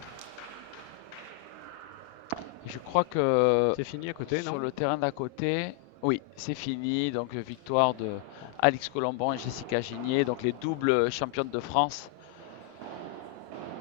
Je crois que C'est fini à côté, sur non? le terrain d'à côté, oui, c'est fini. Donc victoire de Alix Colombon et Jessica Gigné, donc les doubles championnes de France.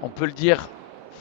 On peut le dire,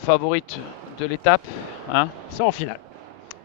favorites de l'étape. Hein. Ils sont en finale.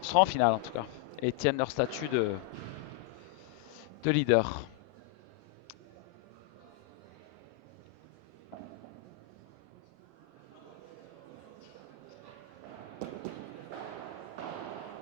Ils seront en finale en tout cas. Et tiennent leur statut de leader.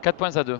« 4 points à 2. »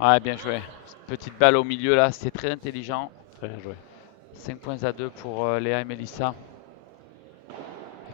Ouais, bien joué. Petite balle au milieu là, c'est très intelligent. Très bien joué. 5 points à 2 pour Léa et Mélissa.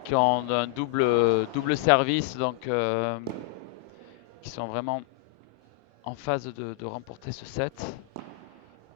Qui ont un double service, donc qui sont vraiment en phase de remporter ce set.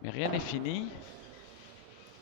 Mais rien n'est fini.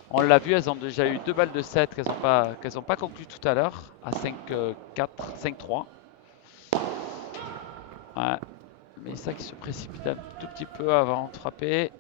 On l'a vu, elles ont déjà eu 2 balles de set qu'elles n'ont pas conclues tout à l'heure à 5-4, 5-3. Ouais. Mais ça qui se précipite un tout petit peu avant de frapper.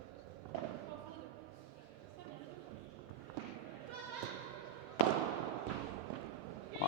Ouais.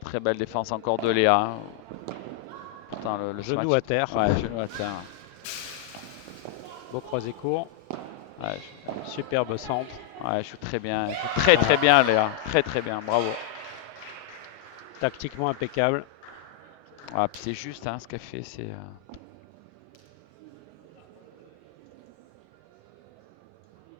Très belle défense encore de Léa. important le Genou smash. à terre. Ouais, genou à terre. Beau croisé court. Ouais, Superbe centre. ouais, je joue très bien. Je joue très très bien, Léa. Très très bien, bravo. Tactiquement impeccable. Ah, puis c'est juste hein, ce qu'elle fait. C'est.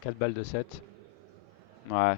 4 balles de 7. Ouais.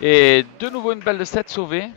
Et de nouveau une balle de 7 sauvée.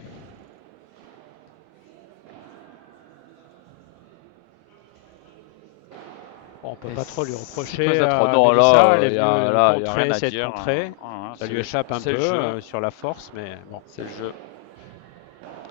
Bon, on peut Et pas trop lui c'est reprocher quoi ça, trop à Non, Mélissa. là, Elle est il y a, venue là, y a contrer, rien à essayer de dire. contrer. Ça C'est lui échappe un c'est le peu jeu. sur la force, mais bon. C'est le jeu.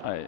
Allez.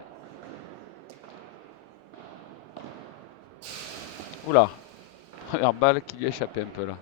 Oula. Première balle qui lui a échappé un peu là.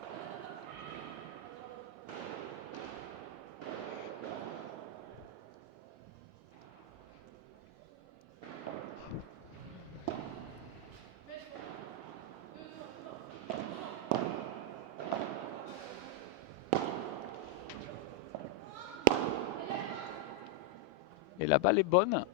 Et la balle est bonne.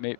Mais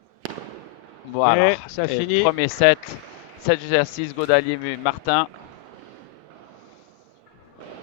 voilà. Et ça Et finit. premier set. 7 exercices, Godalier, Martin.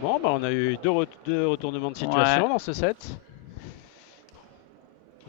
Bon, bah, on a eu deux retournements de situation Ouais. dans ce set.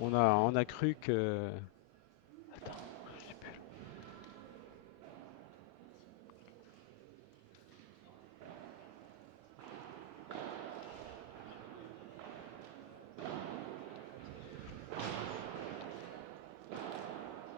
On a cru que... Attends, je sais plus.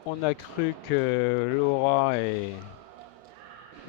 On a cru que Laura et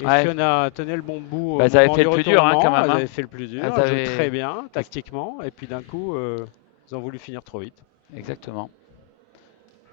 Ouais. Fiona tenaient le bon bout Bah, au elles avaient moment fait du le plus dur hein, quand retournement. même. Elles Hein. avaient fait le plus dur. Elles Elles jouent avaient. très bien tactiquement. Et puis d'un coup, elles ont voulu finir trop vite. Exactement.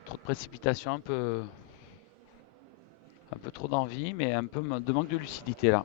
Trop de précipitation, un peu trop d'envie, mais un peu de manque de lucidité là.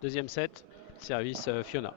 Deuxième set, service Fiona.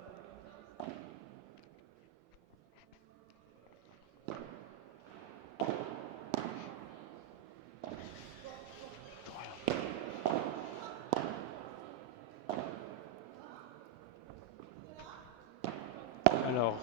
Alors,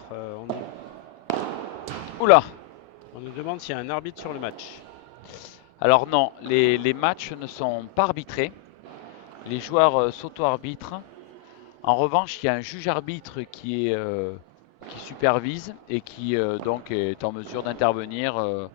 Oula. on nous demande s'il y a un arbitre sur le match. Alors non, les matchs ne sont pas arbitrés. Les joueurs s'auto-arbitrent. En revanche, il y a un juge-arbitre qui supervise et qui donc est en mesure d'intervenir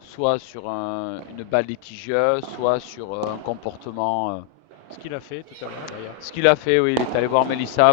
soit sur une balle litigieuse, soit sur un comportement. Ce qu'il a fait tout à l'heure d'ailleurs. Ce qu'il a fait, oui, il est allé voir Mélissa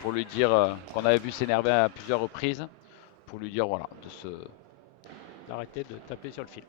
pour lui dire qu'on avait vu s'énerver à plusieurs reprises, pour lui dire voilà, D'arrêter de taper sur le fil.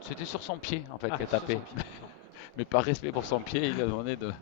C'était sur son pied en fait Ah, qu'il a sur tapé. son pied. Non. Mais par respect pour son pied, il lui a demandé de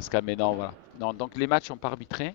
se calmer. Non, voilà. Non, donc les matchs sont pas arbitrés,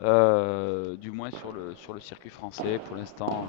du moins sur le circuit français pour l'instant.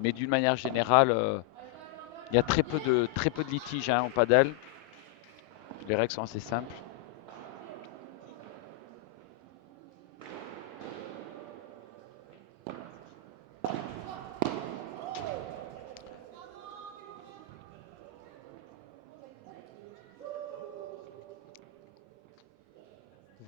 Mais d'une manière générale, il y a très peu de litiges hein, au padel. Les règles sont assez simples.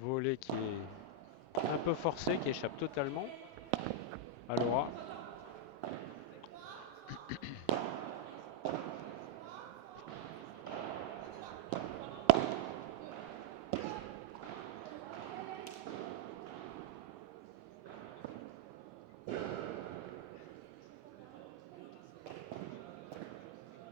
Volé volée qui est un peu forcée, qui échappe totalement à Laura.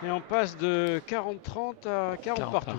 Et on passe de 40-30 à 40 40 partout.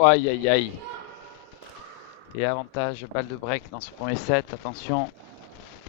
Aïe aïe aïe. Et avantage balle de break dans ce premier set. Attention,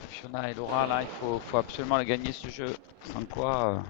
Fiona et Laura, là, il faut absolument le gagner ce jeu. Sans quoi.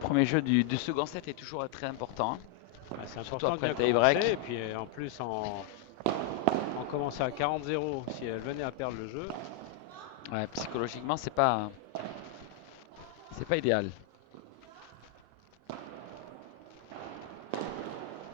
Premier jeu du second set est toujours très important. Hein. C'est Surtout important de après bien le tie-break. commencer. Et puis en plus, en commençant à 40-0, si elle venait à perdre le jeu. Ouais, psychologiquement, c'est pas idéal.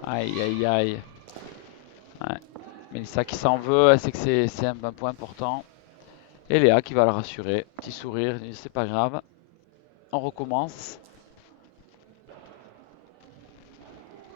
Aïe aïe aïe. Ouais. Mélissa qui s'en veut, elle sait que c'est un point important. Et Léa qui va la rassurer. Petit sourire, c'est pas grave. On recommence.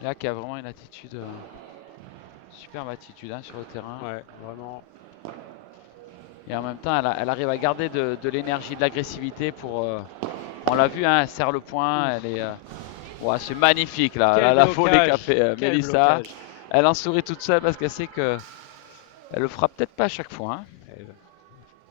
Léa qui a vraiment une attitude, superbe attitude hein, sur le terrain. Ouais, vraiment. Et en même temps, elle arrive à garder de l'énergie, de l'agressivité pour. On l'a vu, hein, elle serre le point. Elle est. Ouais, c'est magnifique là, Quel la volée qu'a blocage, fait quel Mélissa. blocage. Elle en sourit toute seule parce qu'elle sait que elle le fera peut-être pas à chaque fois. Hein. Eh ben,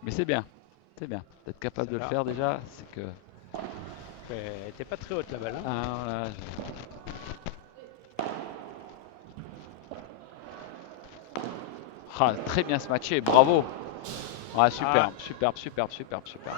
Mais c'est bien. C'est bien. D'être capable de le celle-là, faire déjà, c'est que. elle était pas très haute la balle. Hein. Ah, voilà, Ah, très bien se matcher, bravo. Ouais, superbe, superbe, superbe, superbe, superbe.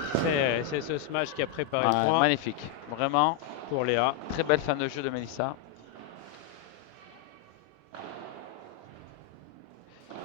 C'est ce smash qui a préparé Ouais, le point magnifique, vraiment. pour Léa. Très belle fin de jeu de Mélissa.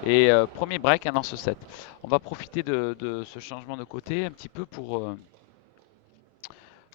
Et premier break hein, dans ce set. On va profiter de ce changement de côté un petit peu pour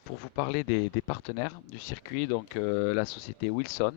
vous parler des partenaires du circuit, donc la société Wilson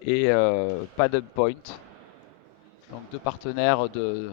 et Paddle Point. Donc deux partenaires de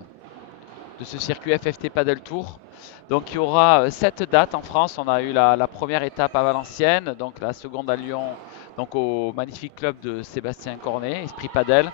ce circuit FFT Paddle Tour. Donc il y aura 7 dates en France. On a eu la première étape à Valenciennes, donc la seconde à Lyon, donc au magnifique club de Sébastien Cornet, Esprit Paddle,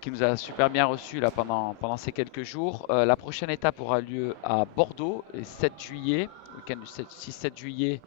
qui nous a super bien reçus là pendant ces quelques jours. La prochaine étape aura lieu à Bordeaux le 7 juillet, week-end du 6-7 juillet,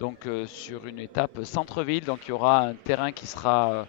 donc sur une étape centre-ville. Donc il y aura un terrain qui sera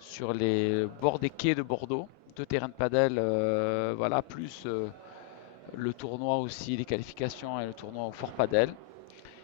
sur les bords des quais de Bordeaux, 2 terrains de paddle, voilà, plus le tournoi aussi, les qualifications et le tournoi au Fort Padel.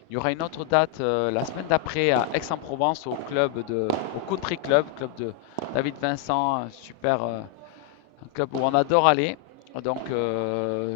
Il y aura une autre date la semaine d'après à Aix-en-Provence au Country Club, club de David Vincent, un club où on adore aller, donc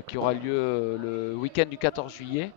qui aura lieu le week-end du 14 juillet.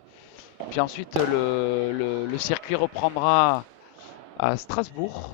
Puis ensuite le circuit reprendra à Strasbourg,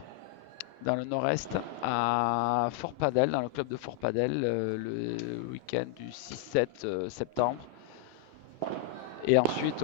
dans le nord-est, à Fort Padel, dans le club de Fort Padel, le week-end du 6-7 septembre. Et ensuite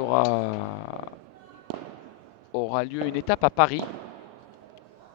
aura lieu une étape à Paris,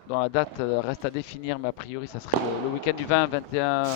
dont la date reste à définir, mais a priori ça serait le week-end du 20-21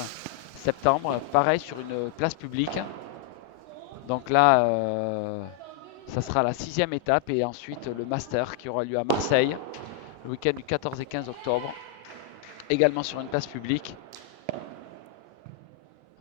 septembre, pareil sur une place publique. Donc là, ça sera la 6e étape et ensuite le Master qui aura lieu à Marseille, le week-end du 14 et 15 octobre, également sur une place publique.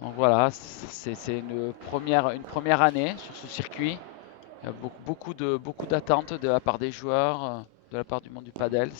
Donc voilà, c'est une première année sur ce circuit. Il y a beaucoup d'attentes de la part des joueurs, de la part du monde du padel.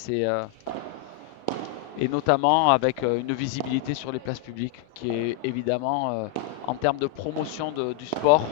Et notamment avec une visibilité sur les places publiques qui est évidemment, en termes de promotion du sport,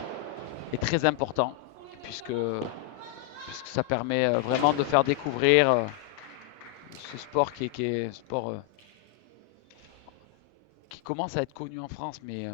est très important puisque ça permet vraiment de faire découvrir ce sport qui est un sport qui commence à être connu en France mais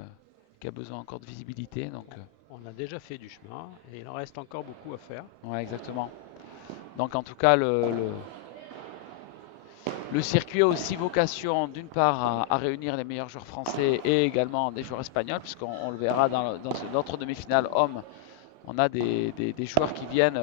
qui a besoin encore de visibilité. Donc, On a déjà fait du chemin et il en reste encore beaucoup à faire. ouais, exactement. Donc en tout cas, Le circuit a aussi vocation d'une part à réunir les meilleurs joueurs français et également des joueurs espagnols, puisqu'on le verra dans notre demi-finale homme. On a des joueurs qui viennent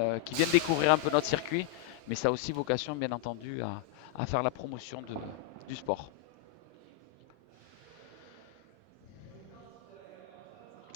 découvrir un peu notre circuit, mais ça a aussi vocation bien entendu à faire la promotion du sport.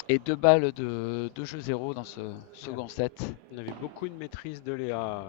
Et 2 balles de jeu 0 dans ce second set. On avait beaucoup de maîtrise de Léa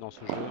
dans ce jeu.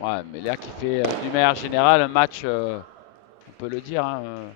Ouais, mais Léa qui fait d'une manière générale un match, on peut le dire, hein,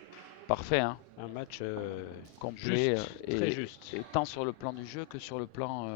parfait, hein, Un match complet, juste, très juste. et tant sur le plan du jeu que sur le plan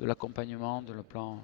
de l'accompagnement, de le plan.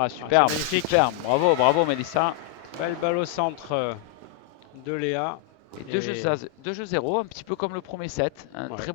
Ah, superbe, magnifique. superbe, bravo, bravo Mélissa. Belle balle au centre de Léa. Et 2 jeux 0, un petit peu comme le premier set, un Ouais. très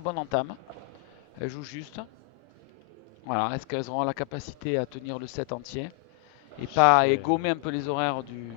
bon entame. Elle joue juste. Voilà, est-ce qu'elles auront la capacité à tenir le set entier et gommer un peu les horaires du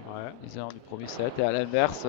premier set. Et à l'inverse,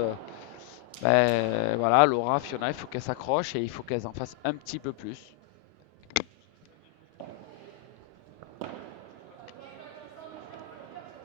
voilà, Laura, Fiona, il faut qu'elles s'accrochent et il faut qu'elles en fassent un petit peu plus.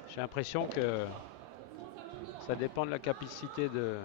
J'ai l'impression que ça dépend de la capacité de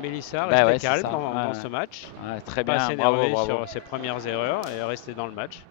Mélissa, Ben rester ouais, c'est calme ça, dans ouais. ce match. Ouais, très Pas bien, s'énerver bravo. sur ses premières erreurs et rester dans le match.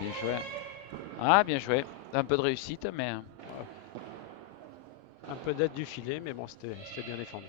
Bien joué. Ah, bien joué. Un peu de réussite, mais Un peu d'aide du filet, mais bon, c'était bien défendu.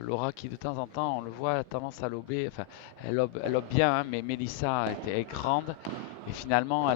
Laura qui de temps en temps, on le voit, a tendance à lober. Enfin, elle lobe bien, hein, mais Mélissa est grande. Et finalement,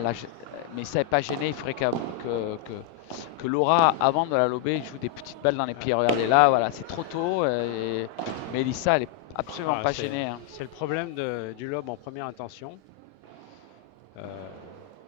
Mélissa n'est pas gênée. Il faudrait que Laura, avant de la lober, joue des petites balles dans les pieds. Regardez là, voilà, c'est trop tôt. Et Mélissa, elle est absolument Voilà, pas gênée, hein. c'est le problème du lob en première intention.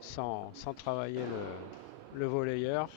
Sans travailler le volleyeur,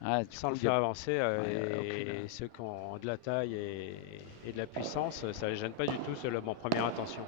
Ouais, du sans coup, le il y a- faire avancer, ouais, et ceux qui ont de la taille et de la puissance, ça ne les gêne pas du tout ce lob en première intention.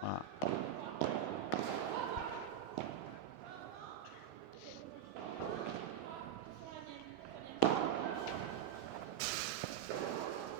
voilà.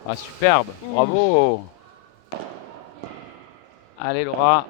Ah, superbe, bravo. Allez Laura.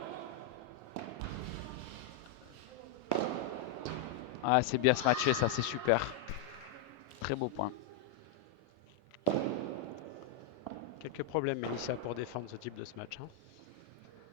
Ah, c'est bien se matcher, ça, c'est super. Très beau point. Quelques problèmes, Mélissa, pour défendre ce type de ce match, hein.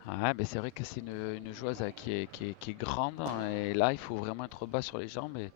Ouais, ben c'est vrai que c'est une joueuse qui est grande, hein, et là il faut vraiment être bas sur les jambes et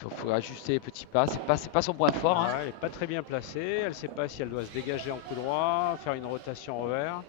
il faut ajuster les petits pas. C'est pas son point fort, hein. Elle n'est pas très bien placée, elle ne sait pas si elle doit se dégager en coup droit, faire une rotation revers.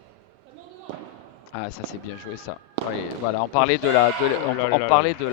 Ah, ça c'est bien joué ça. Ouais, voilà, on parlait on parlait de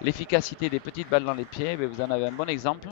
l'efficacité des petites balles dans les pieds, mais vous en avez un bon exemple.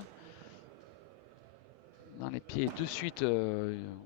Dans les pieds, de suite,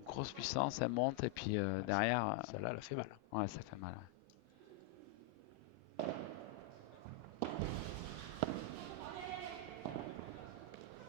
grosse puissance, elle monte et puis derrière. Celle-là, elle a fait mal. Ouais, ça fait mal. Ouais.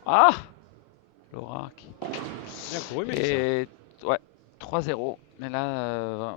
Ah, Laura qui. Bien couru, Mélissa. Et ouais, 3-0. Mais là,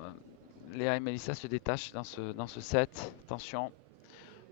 Léa et Mélissa se détachent dans ce set. Attention,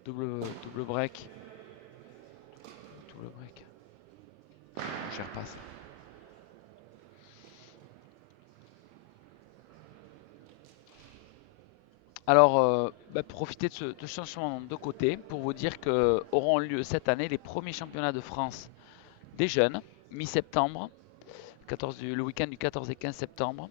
double break. Double break. Je repasse. Alors, profitez de ce changement de côté pour vous dire que auront lieu cette année les premiers championnats de France des jeunes, mi-septembre, le week-end du 14 et 15 septembre,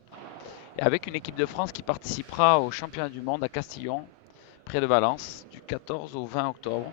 et avec une équipe de France qui participera au championnat du monde à Castillon, près de Valence, du 14 au 20 octobre.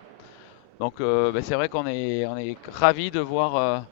Donc c'est vrai qu'on est ravis de voir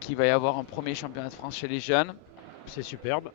qu'il va y avoir un premier championnat de France chez les jeunes. C'est superbe.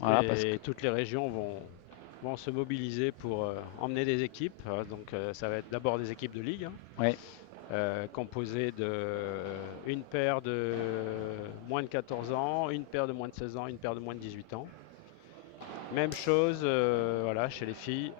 Voilà, et parce que toutes les régions vont se mobiliser pour emmener des équipes. Donc ça va être d'abord des équipes de ligue, hein. ouais. composé de une paire de moins de 14 ans, une paire de moins de 16 ans, une paire de moins de 18 ans. Même chose voilà, chez les filles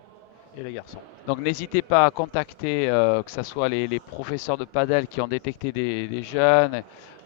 et les garçons. Donc n'hésitez pas à contacter, que ce soit les professeurs de padel qui ont détecté des jeunes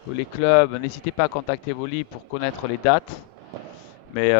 ou les clubs. N'hésitez pas à contacter vos ligues pour connaître les dates. Mais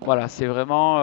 voilà, c'est vraiment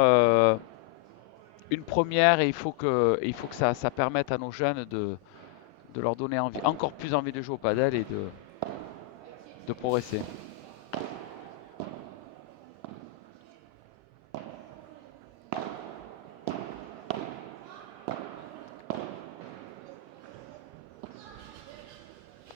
une première et il faut que ça permette à nos jeunes de leur donner envie, encore plus envie de jouer au padel et de progresser.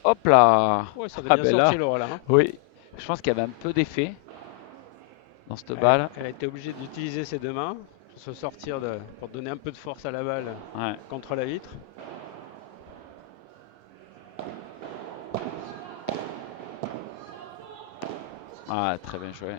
Hop là! Ouais, ça a Ah bien ben là, sorti Laura là. Hein. oui, je pense qu'il y avait un peu d'effet dans cette balle. Elle a été obligée d'utiliser ses deux mains pour se sortir pour donner un peu de force à la balle Ouais. contre la vitre. Ah, très bien joué.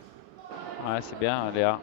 Ouais, c'est bien, Léa.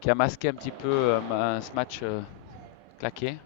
Qui a masqué un petit peu ce match claqué.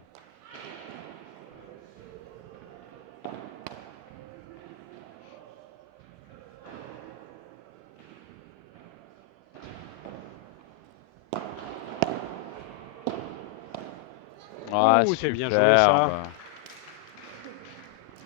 Ah, Ouh, c'est bien joué superbe. ça.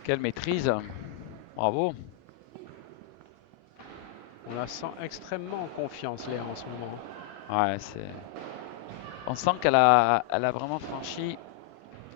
Quelle maîtrise. Bravo. On la sent extrêmement en confiance, Léa, en ce moment. Ouais, on sent elle a vraiment franchi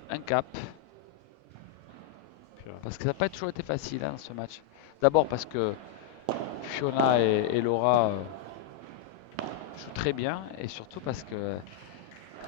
un cap. Parce que ça n'a pas toujours été facile dans ce match. D'abord parce que Fiona et Laura jouent très bien. Et surtout parce que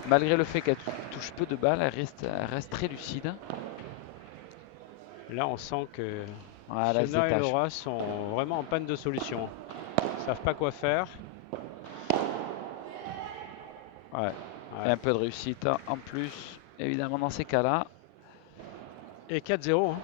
malgré le fait qu'elle touche peu de balles, elle reste très lucide. Là, on sent que Voilà, elle se Fiona et détache. Laura sont vraiment en panne de solution. Ils savent pas quoi faire. Ouais. Et un peu de réussite en plus, évidemment, dans ces cas-là. Et 4-0. Hein.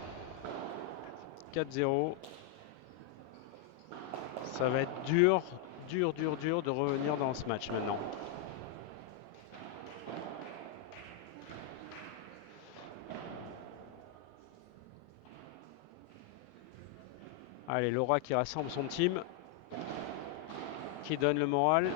4-0. Ça va être dur de revenir dans ce match maintenant. Allez, Laura qui rassemble son team, qui donne le moral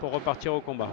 pour repartir au combat.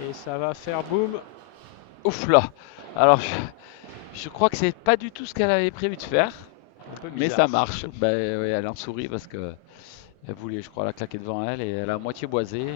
Et ça va faire boum. Ouf là. Alors, je crois que c'est pas du tout ce qu'elle avait prévu de faire. Un peu Mais bizarre. ça marche. Ben, oui, elle en sourit parce que elle voulait, je crois, la claquer devant elle et elle a à moitié boisé.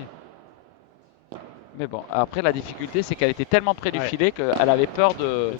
Mais bon, après la difficulté, c'est qu'elle était tellement près du filet qu'elle avait peur de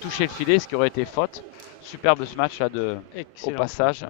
toucher le filet, ce qui aurait été faute. Superbe ce match là au passage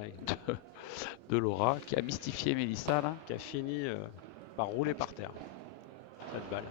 de Laura qui a mystifié Mélissa là. Qui a fini par rouler par terre. Cette balle.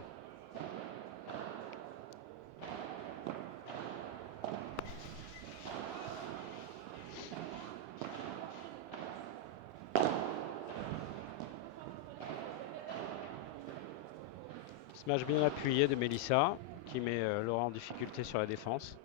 Smash bien appuyé de Mélissa qui met Laura en difficulté sur la défense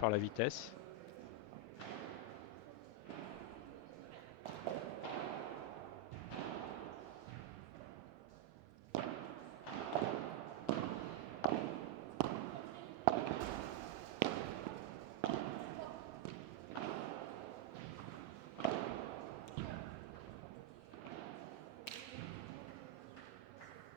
par la vitesse.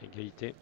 Égalité.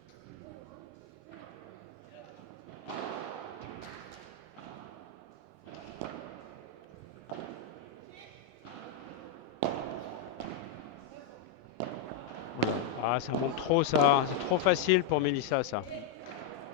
Ah, ça monte trop ça. C'est trop facile pour Mélissa ça.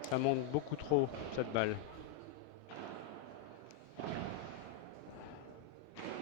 Ça monte beaucoup trop cette balle.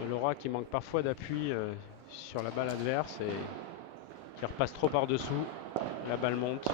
Et Laura qui manque parfois d'appui sur la balle adverse et qui repasse trop par-dessous. La balle monte.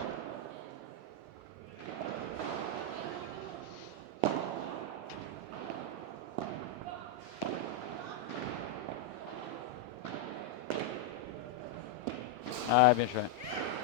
Ah, bien joué.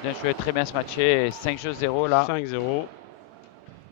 Bien joué, très bien se matcher. 5-0 là. 5-0.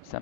C'est un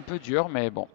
peu dur, mais bon.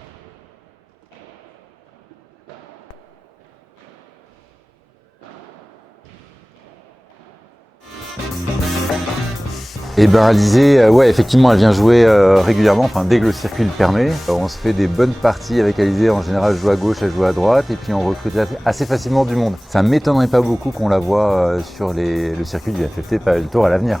Et ben Alizé, ouais, effectivement, elle vient jouer régulièrement, enfin dès que le circuit le permet. On se fait des bonnes parties avec Alizé. En général, je joue à gauche, elle joue à droite, et puis on recrute assez facilement du monde. Ça m'étonnerait pas beaucoup qu'on la voit sur le circuit du FFT Padel Tour à l'avenir.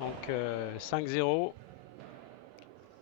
Donc 5-0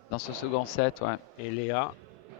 Dans ce second set, ouais. et Léa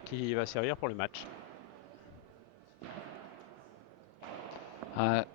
qui va servir pour le match.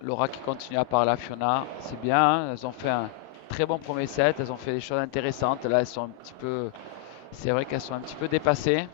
Laura qui continue à parler à Fiona, c'est bien, hein. Elles ont fait un très bon premier set, elles ont fait des choses intéressantes. Là, elles sont un petit peu, c'est vrai qu'elles sont un petit peu dépassées.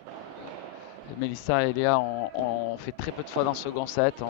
Mélissa et Léa ont fait très peu de fois dans le second set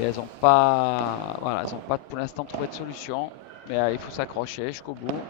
et elles n'ont pas, voilà, elles ont pas pour l'instant trouvé de solution. Mais il faut s'accrocher jusqu'au bout.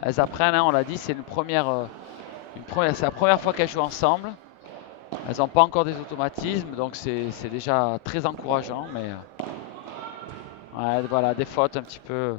Elles apprennent, hein, on l'a dit, c'est c'est la première fois qu'elles jouent ensemble. Elles n'ont pas encore des automatismes, donc c'est déjà très encourageant. Mais ouais, voilà, des fautes un petit peu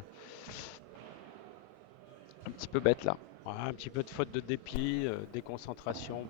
bêtes là. Voilà, un petit peu de faute de dépit, déconcentration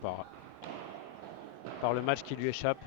par le match qui lui échappe.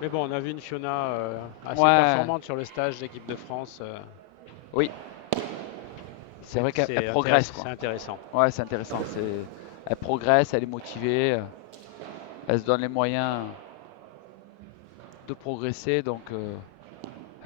Mais bon, on a vu une Fiona assez Ouais. performante sur le stage d'équipe de France. Oui. C'est vrai qu'elle progresse, quoi. C'est intéressant. Ouais, c'est intéressant. Elle progresse, elle est motivée, elle se donne les moyens de progresser. Donc,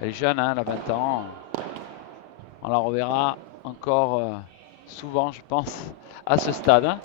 elle est jeune, hein, elle a 20 ans. On la reverra encore souvent, je pense, à ce stade, hein.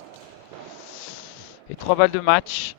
Et 3 balles de match.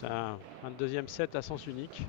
C'est un deuxième set à sens unique.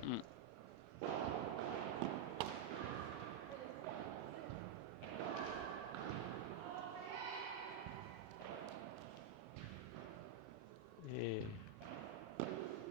Et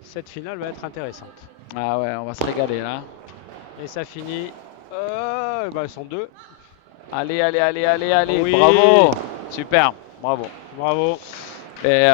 cette finale va être intéressante. Ah ouais, on va se régaler là. Et ça finit. Elles sont deux. Allez, allez, allez, allez, allez. Oui. Bravo. Super, bravo. Bravo. Et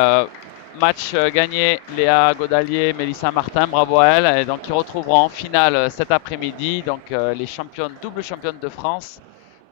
match gagné, Léa Godalier, Mélissa Martin, bravo à elles. Et donc ils retrouveront en finale cet après-midi donc les championnes, double championnes de France,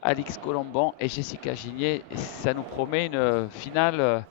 Alix Colombon et Jessica Gigné. Et ça nous promet une finale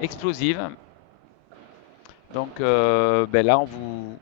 explosive. Donc là on vous...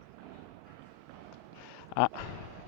Ah,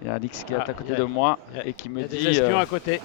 il y a Alix qui est à côté de moi et qui me dit... des espions à côté.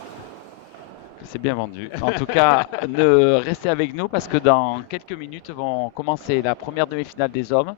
C'est bien vendu. En tout cas, restez avec nous parce que dans quelques minutes vont commencer la première demi-finale des hommes.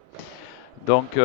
Donc,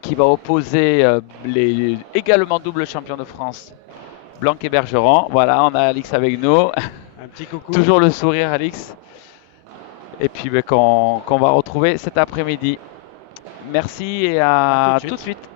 qui va opposer les également double champions de France, Blanc et Bergeron. Voilà, on a Alix avec nous. Un petit coucou. Toujours le sourire, Alix. Et puis qu'on va retrouver cet après-midi. Merci et à tout de suite.